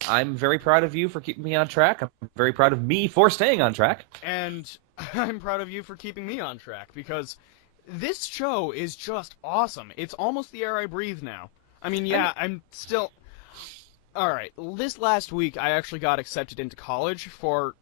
I'm very proud of you for keeping me on track. I'm very proud of me for staying on track. And I'm proud of you for keeping me on track, because this show is just awesome. It's almost the air I breathe now. I mean, yeah, I'm still... All right, this last week, I actually got accepted into college for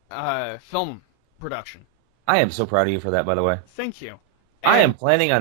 film production. I am so proud of you for that, by the way. Thank you. I'm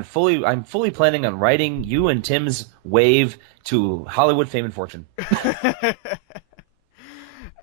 fully planning on riding you and Tim's wave to Hollywood fame and fortune.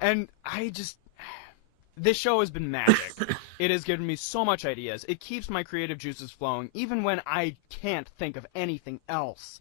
And This show has been magic. It has given me so much ideas. It keeps my creative juices flowing, even when I can't think of anything else.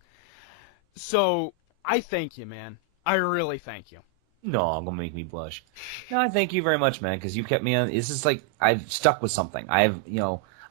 So, I thank you, man. I really thank you. No, I'm gonna make me blush. No, I thank you very much, man, because you kept me on. This is like I've stuck with something. I've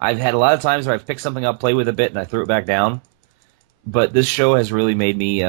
had a lot of times where I've picked something up, played with it a bit, and I threw it back down. But this show has really made me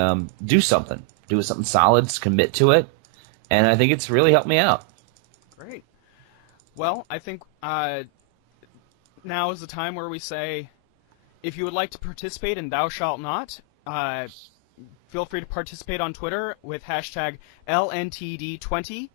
do something solid, commit to it, and I think it's really helped me out. Great. Well, I think now is the time where we say, if you would like to participate in Thou Shalt Not, feel free to participate on Twitter with hashtag LNTD20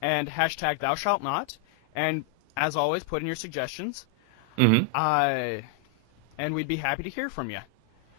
and hashtag Thou Shalt Not. And as always, put in your suggestions. Mm-hmm. And we'd be happy to hear from you.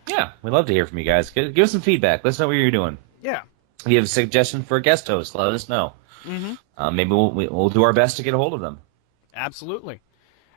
Yeah, we'd love to hear from you guys. Give us some feedback. Let us know what you're doing. Yeah. If you have a suggestion for a guest host, let us know. Mm-hmm. Maybe we'll do our best to get a hold of them. Absolutely.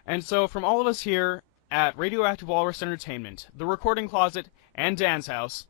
And so from all of us here at Radioactive Walrus Entertainment, the Recording Closet, and Dan's house,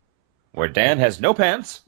where Dan has no pants,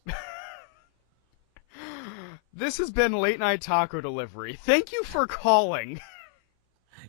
this has been Late Night Taco Delivery. Thank you for calling.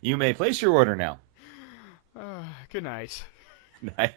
You may place your order now. Good night. Night.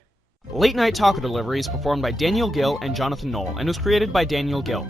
Late Night Taco Delivery is performed by Daniel Gill and Jonathan Knoll, and was created by Daniel Gill.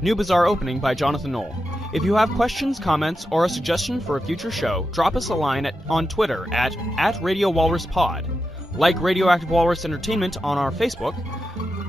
New Bizarre opening by Jonathan Knoll. If you have questions, comments, or a suggestion for a future show, drop us a line on Twitter at Radio Walrus Pod. Like Radioactive Walrus Entertainment on our Facebook,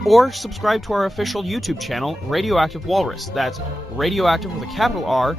or subscribe to our official YouTube channel, Radioactive Walrus. That's Radioactive with a capital R,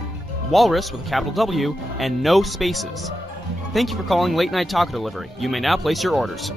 Walrus with a capital W, and no spaces. Thank you for calling Late Night Taco Delivery. You may now place your orders.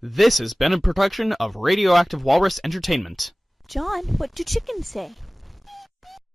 This has been a production of Radioactive Walrus Entertainment. John, what do chickens say?